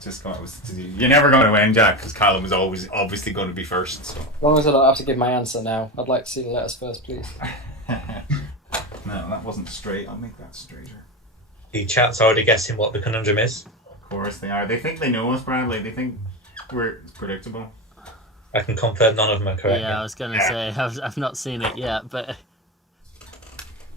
you're never going to win, Jack, because Callum was always obviously going to be first. So. As long as I don't have to give my answer now, I'd like to see the letters first, please. No, that wasn't straight. I'll make that straighter. The chat's already guessing what the conundrum is. Of course they are. They think they know us, Bradley. They think we're predictable. I can confirm none of them are correct. Yeah, I was going to say, I've not seen it yet, but...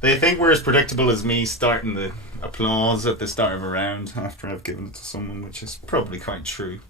They think we're as predictable as me starting the applause at the start of a round after I've given it to someone, which is probably quite true.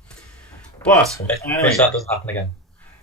But, anyway, wish that doesn't happen again.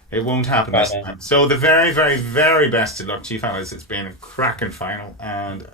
It won't happen this time. So the very, very, very best of luck to you fellas. It's been a cracking final, and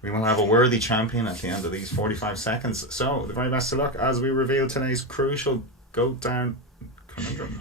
we will have a worthy champion at the end of these 45 seconds. So the very best of luck as we reveal today's crucial Goatdown conundrum.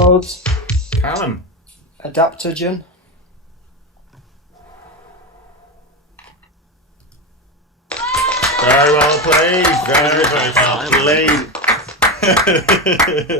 Modes. Callum. Adaptogen. Very well played. Very, very well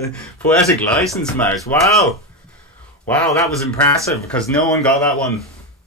played. Poetic license, Mouse. Wow. Wow, that was impressive because no one got that one.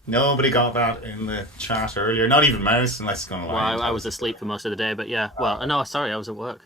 Nobody got that in the chat earlier. Not even Mouse, unless it's going to lie. Well, I was asleep for most of the day, but yeah. Well, no, sorry, I was at work.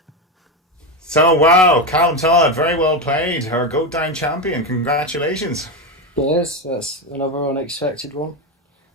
So, wow, Callum Todd, very well played. Our Goatdown champion. Congratulations. Yes, that's another unexpected one.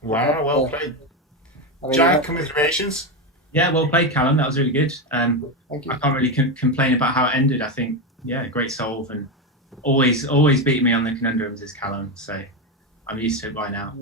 Wow, well played. Jack, commiserations. Yeah, well played, Callum. That was really good. Thank you. I can't really complain about how it ended. I think, yeah, great solve, and always beating me on the conundrums is Callum. So I'm used to it by now.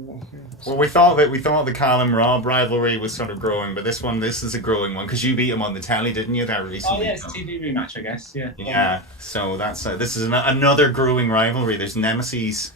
Well, we thought the Callum Rob rivalry was sort of growing, but this is a growing one because you beat him on the telly, didn't you? That recently. Oh yeah, it's a TV rematch, I guess. Yeah. Yeah. So that's this is another growing rivalry. There's nemesis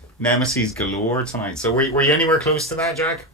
galore tonight. So were you anywhere close to that, Jack?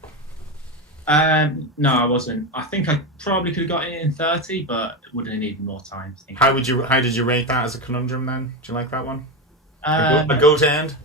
No, I wasn't. I think I probably could have got it in 30, but would have needed more time. I think. How did you rate that as a conundrum then? Do you like that one? A goat end?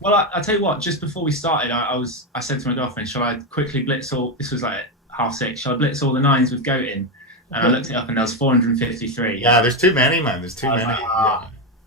Well, I tell you what. Just before we started, I said to my girlfriend, "Shall I quickly blitz all?" This was like at 6:30. Shall I blitz all the nines with goat in? And I looked it up, and there was 453. Yeah, there's too many, man. There's too many.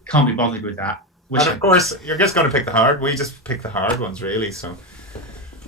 Can't be bothered with that. And of course, you're just going to pick the hard. We just pick the hard ones, really. So,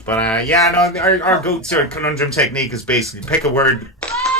but yeah, no, our goat conundrum technique is basically pick a word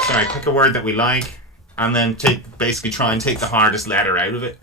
that we like, and then basically try and take the hardest letter out of it.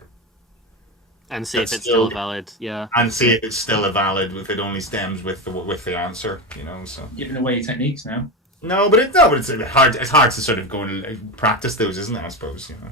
And see if it's still valid, yeah. And see if it's still a valid if it only stems with the answer, you know. So giving away your techniques now. No, but it's hard. It's hard to sort of go and practice those, isn't it? I suppose, you know.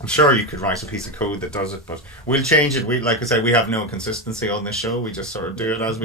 I'm sure you could write a piece of code that does it, but we'll change it. We, like I said, we have no consistency on this show. We just sort of do it as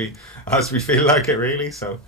we feel like it, really. So,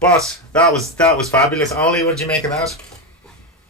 but that was fabulous. Ollie, what did you make of that?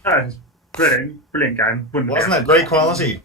Oh, brilliant game. Wasn't it great quality?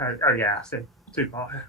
Oh yeah, super.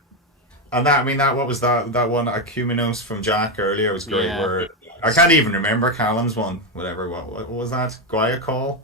And what was that one Acuminos from Jack earlier was great. Yeah. Where I can't even remember Callum's one. Whatever. What was that? Guayacol.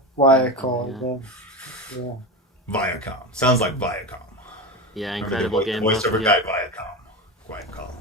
Yeah. Viacom. Sounds like Viacom. Yeah, incredible game. Voiceover guy, Viacom.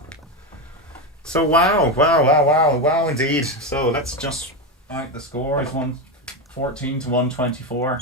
So wow, indeed. So let's just write the score is 114 to 124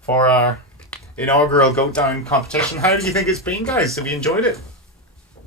for our inaugural Goatdown competition. How do you think it's been, guys? Have you enjoyed it?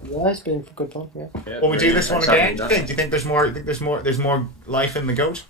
Yeah, it's been good fun. Yeah. Will we do this one again? Do you think there's more? There's more life in the goat?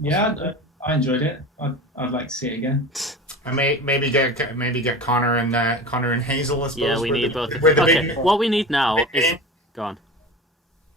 Yeah, I enjoyed it. I'd like to see it again. And maybe get Connor and Hazel. I suppose. Yeah, we need both. Okay, what we need now is gone.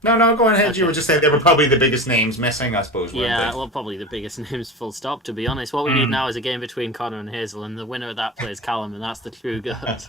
No, go ahead. Okay. You were just saying they were probably the biggest names missing, I suppose. Yeah, well, probably the biggest names, full stop, to be honest. What we need now is a game between Connor and Hazel, and the winner of that plays Callum, and that's the true goat.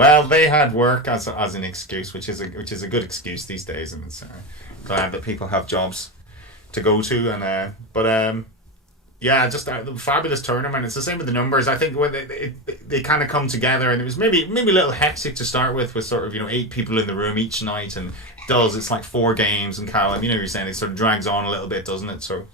Well, they had work as an excuse, which is a good excuse these days, and it's glad that people have jobs to go to. And yeah, just a fabulous tournament. It's the same with the numbers. I think when they kind of come together, and it was maybe a little hectic to start with sort of 8 people in the room each night, and it's like 4 games. And Callum, you're saying it sort of drags on a little bit, doesn't it? So,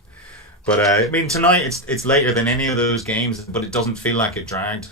but I mean tonight it's later than any of those games, but it doesn't feel like it dragged.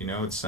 It's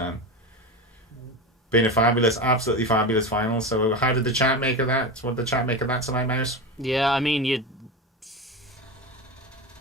been a absolutely fabulous final. So how did the chat make of that? What did the chat make of that tonight, Mouse? Yeah, I mean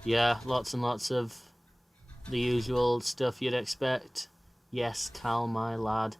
lots and lots of the usual stuff you'd expect. Yes, Cal, my lad.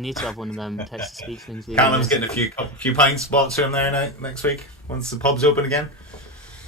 Need to have one of them text-to-speech things. Callum's getting a few pint spots for him there next week once the pub's open again.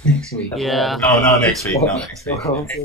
Next week. Yeah. No, not next week. Not next week.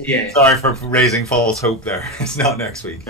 Yeah. Sorry for raising false hope there. It's not next week.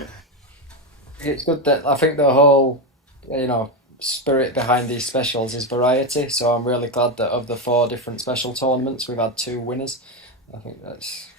It's good that I think the whole, spirit behind these specials is variety. So I'm really glad that of the 4 different special tournaments, we've had 2 winners. I think that's.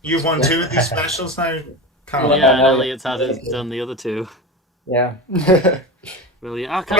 You've won 2 of these specials now, Callum. Yeah, and Elliot's done the other 2. Yeah. Really, I think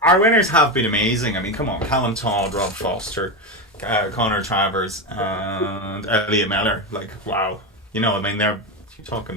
our winners have been amazing. I mean, come on, Callum Todd, Rob Foster, Connor Travers, and Elliot Miller. Like, wow, I mean,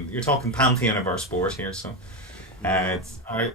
you're talking pantheon of our sport here. So,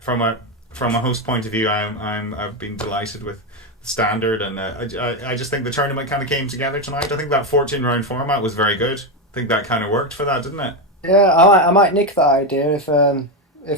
from a host point of view, I've been delighted with the standard, and I just think the tournament kind of came together tonight. I think that 14-round format was very good. I think that kind of worked for that, didn't it? Yeah, I might nick that idea if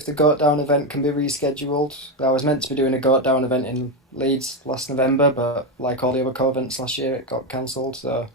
the Goatdown event can be rescheduled. I was meant to be doing a Goatdown event in Leeds last November, but like all the other co-events last year, it got cancelled. So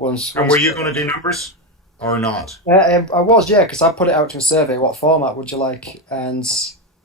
And were you going to do numbers or not? I was, yeah, because I put it out to a survey. What format would you like? And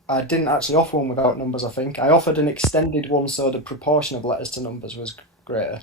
I didn't actually offer one without numbers. I think I offered an extended one, so the proportion of letters to numbers was greater.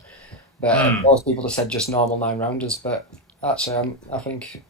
But most people have said just normal 9-rounders. But actually, I think.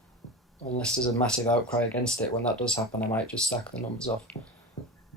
Unless there's a massive outcry against it, when that does happen, I might just sack the numbers off.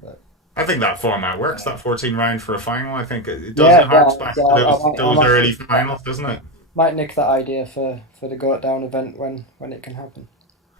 But I think that format works, that 14-round for a final. I think it does hark back to those early finals, doesn't it? Might nick that idea for the Goatdown event when it can happen.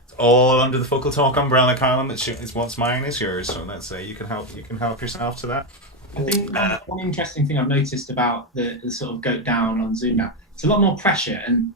It's all under the Focal Talk umbrella, Callum. It's what's mine is yours, so let's say you can help yourself to that. I think one interesting thing I've noticed about the sort of Goatdown on ZoomDown, it's a lot more pressure, and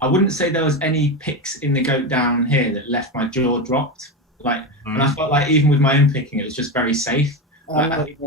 I wouldn't say there was any picks in the Goatdown here that left my jaw dropped. And I felt like even with my own picking, it was just very safe. I think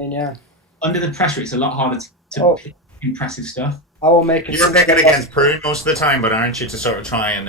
under the pressure, it's a lot harder to pick impressive stuff. I will make. You're picking against Prune most of the time, but aren't you, to sort of try and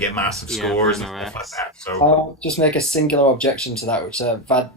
get massive scores and stuff like that? So I'll just make a singular objection to that, which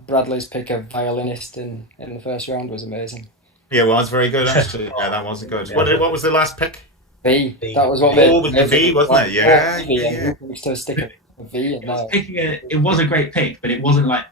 Bradley's pick of violinist in the first round was amazing. Yeah, well, it's very good actually. Yeah, that wasn't good. What was the last pick? V. That was what with the V, wasn't it? Yeah. So stick a V in there. It was a great pick, but it wasn't like.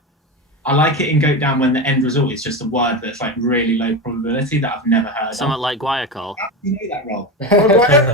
I like it in Goatdown when the end result is just a word that's like really low probability that I've never heard. Something like Guayacol. You know that, Rob.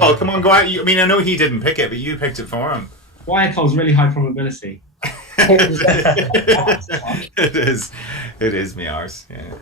Oh, come on, Guayacol. I mean, I know he didn't pick it, but you picked it for him. Guayacol's really high probability. It is me ours. Yeah.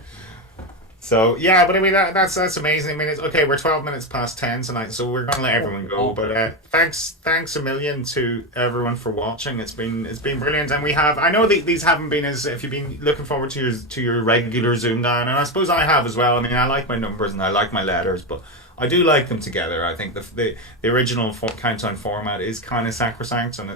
So yeah, but I mean that's amazing. I mean, it's okay. We're 12 minutes past 10 tonight, so we're gonna let everyone go. But thanks a million to everyone for watching. It's been brilliant, and we have. I know these haven't been as if you've been looking forward to your regular ZoomDown, and I suppose I have as well. I mean, I like my numbers and I like my letters, but I do like them together. I think the original countdown format is kind of sacrosanct, and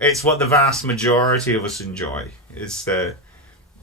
it's what the vast majority of us enjoy. Is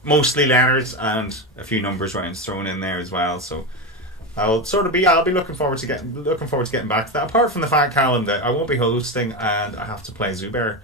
mostly letters and a few numbers rounds thrown in there as well. So I'll be looking forward to getting back to that. Apart from the fact, Callum, that I won't be hosting and I have to play Zubair.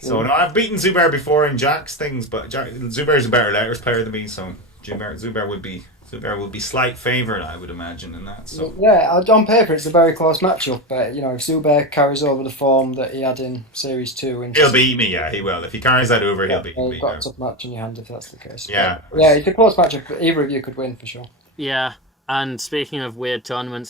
So no, I've beaten Zubair before in Jack's things, but Zubair's a better letters player than me, so Zubair will be slight favourite, I would imagine, in that. So yeah, on paper it's a very close matchup, but if Zubair carries over the form that he had in Series 2... He'll beat me, yeah, he will. If he carries that over, he'll beat me. You've got a tough match in your hand if that's the case. Yeah. Yeah, it's a close matchup. Either of you could win, for sure. Yeah, and speaking of weird tournaments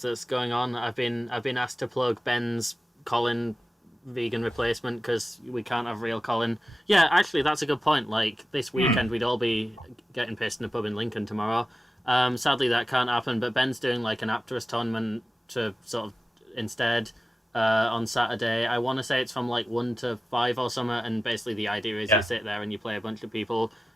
that's going on, I've been asked to plug Ben's Colin vegan replacement because we can't have real Colin. Yeah, actually, that's a good point. Like, this weekend we'd all be getting pissed in a pub in Lincoln tomorrow. Sadly, that can't happen, but Ben's doing like an Apterous tournament to sort of instead. on Saturday. I want to say it's from like 1 to 5 or something, and basically the idea is you sit there and you play a bunch of people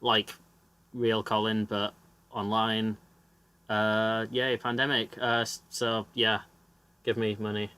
like real Colin, but online. Yay, pandemic. So yeah, give me money.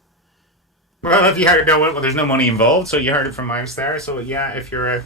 Well, if you heard there's no money involved, so you heard it from Mouse there. So yeah, if you're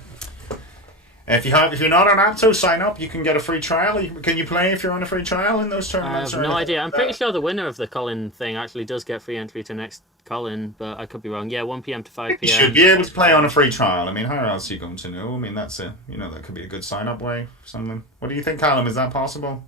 not on Apto, sign up. You can get a free trial. Can you play if you're on a free trial in those I tournaments? have no idea. I'm pretty sure the winner of the Colin thing actually does get free entry to next Colin, but I could be wrong. Yeah, 1 p.m. to 5 p.m. You should be able to play on a free trial. I mean, how else are you going to know? I mean, that's that could be a good sign up way for something. What do you think, Callum? Is that possible?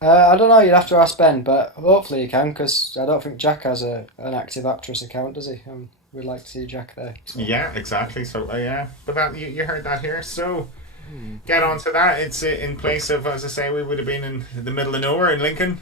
I don't know. You'd have to ask Ben, but hopefully you can, because I don't think Jack has an active actress account, does he? We'd like to see Jack there. So. Yeah, exactly. So yeah, but that you heard that here. So. Get on to that. It's in place of, as I say, we would have been in the middle of nowhere in Lincoln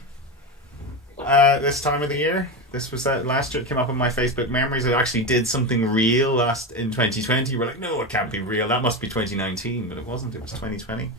this time of the year. This was last year. It came up in my Facebook memories. I actually did something real in 2020. We're like, no, it can't be real. That must be 2019, but it wasn't. It was 2020.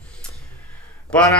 But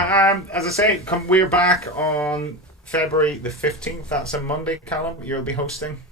as I say, we're back on February the 15th. That's a Monday, Callum. You'll be hosting.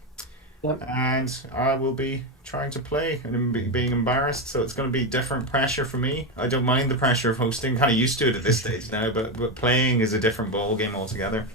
Yep. And I will be trying to play and being embarrassed, so it's going to be different pressure for me. I don't mind the pressure of hosting, kind of used to it at this stage now, but playing is a different ball game altogether.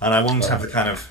And I won't have the kind of...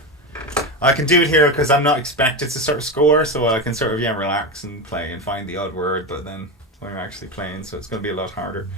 I can do it here because I'm not expected to sort of score, so I can sort of relax and play and find the odd word, but then when I'm actually playing, so it's going to be a lot harder.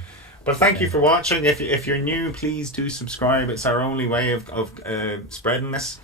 But thank you for watching. If you're new, please do subscribe. It's our only way of spreading this.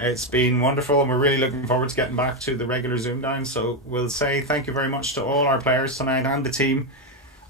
It's been wonderful, and we're really looking forward to getting back to the regular ZoomDown. So we'll say thank you very much to all our players tonight and the team.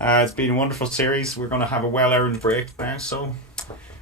It's been a wonderful series. We're going to have a well-earned break now. So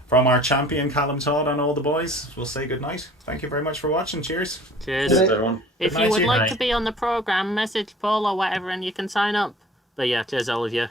from our champion, Callum Todd, and all the boys, we'll say good night. Thank you very much for watching. Cheers. Cheers. Cheers, everyone. If you would like to be on the programme, message Paul or whatever, and you can sign up. But yeah, cheers all of you.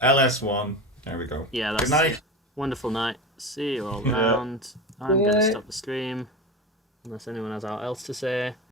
LS1. There we go. Yeah, that's good night. Wonderful night. See you all round. I'm going to stop the stream. Unless anyone has else to say.